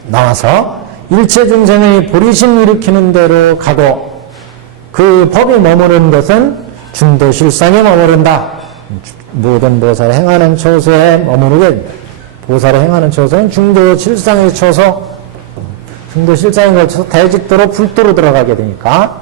나와서 일체 중생의 보리심 일으키는 대로 가고, 그 법이 머무르는 것은 중도 실상에 머무른다. 모든 보살이 행하는 처소에 머무르게 됩니다. 보살이 행하는 처소는 중도 실상의 처소, 중도 실상에 걸쳐서 대직도로 불도로 들어가게 되니까,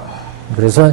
그래서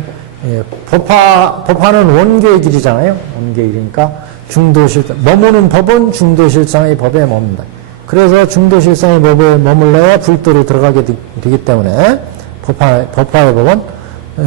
법화는 원교의 길이잖아요. 원교의 길이니까 중도 실상, 머무는 법은 중도 실상의 법에 머문다. 그래서 중도 실상의 법에 머물러야 불도로 들어가게 되기 때문에 법화의 법은,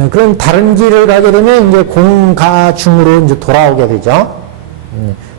그럼 다른 길을 가게 되면 이제 공가 중으로 이제 돌아오게 되죠.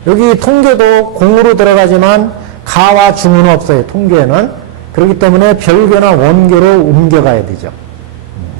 여기 통교도 공으로 들어가지만 가와 중은 없어요. 통교에는. 그렇기 때문에 별교나 원교로 옮겨가야 되죠.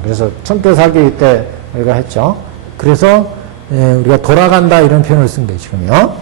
그래서 천도사기 때 우리가 했죠. 그래서 우리가 돌아간다 이런 표현을 쓴 거예요, 지금요.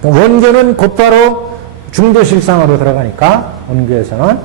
그러니까 원교는 곧바로 중도실상으로 들어가니까, 원교에서는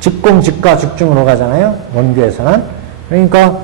직공, 직가, 직중으로 가잖아요. 원교에서는. 그러니까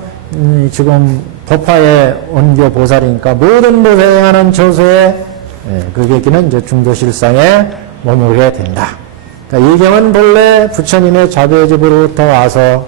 지금 법화의 원교 보살이니까 모든 보살이 하는 처소에 그 얘기는 이제 중도실상에 머무르게 된다. 그러니까 이 경은 본래 부처님의 자비의집으로부터 와서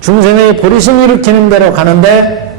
중생의 보리심 일으키는 대로 가는데,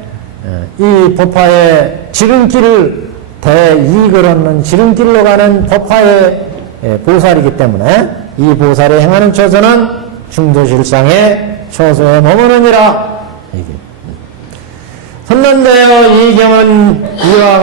이 법화의 지름길을 대이익을 얻는 지름길로 가는 법화의 보살이기 때문에 이 보살이 행하는 처소는 중도실상의 처소에 머무르니라. 선난되어 이 경은 이와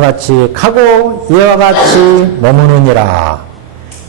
같이 가고 이와 같이 머무르니라.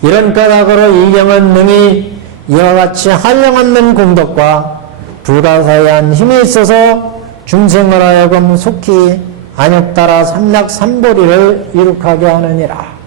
이런 까닭으로 이 경은 능히 이와 같이 한량없는 공덕과 불가사의한 힘이 있어서 중생을 하여금 속히 안욕따라 삼략삼보리를 이룩하게 하느니라.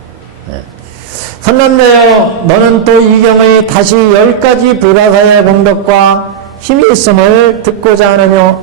선난되어 너는 또 이 경의 다시 10가지 불가사의 공덕과 힘이 있음을 듣고자 하느뇨.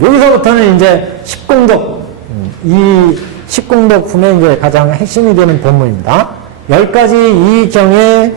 여기서부터는 이제 십공덕, 이 십공덕품의 이제 가장 핵심이 되는 본문입니다. 10가지 이 경의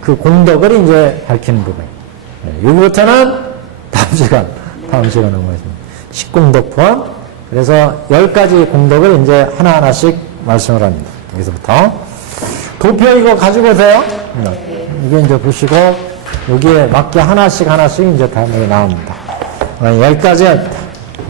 그 공덕을 이제 밝히는 부분이에요. 여기부터는 다음 시간 넘어가겠습니다. 십공덕품. 그래서 10가지 공덕을 이제 하나하나씩 말씀을 합니다. 여기서부터. 도표 이거 가지고 오세요. 이게 이제 보시고, 여기에 맞게 하나씩 이제 다음에 나옵니다. 10가지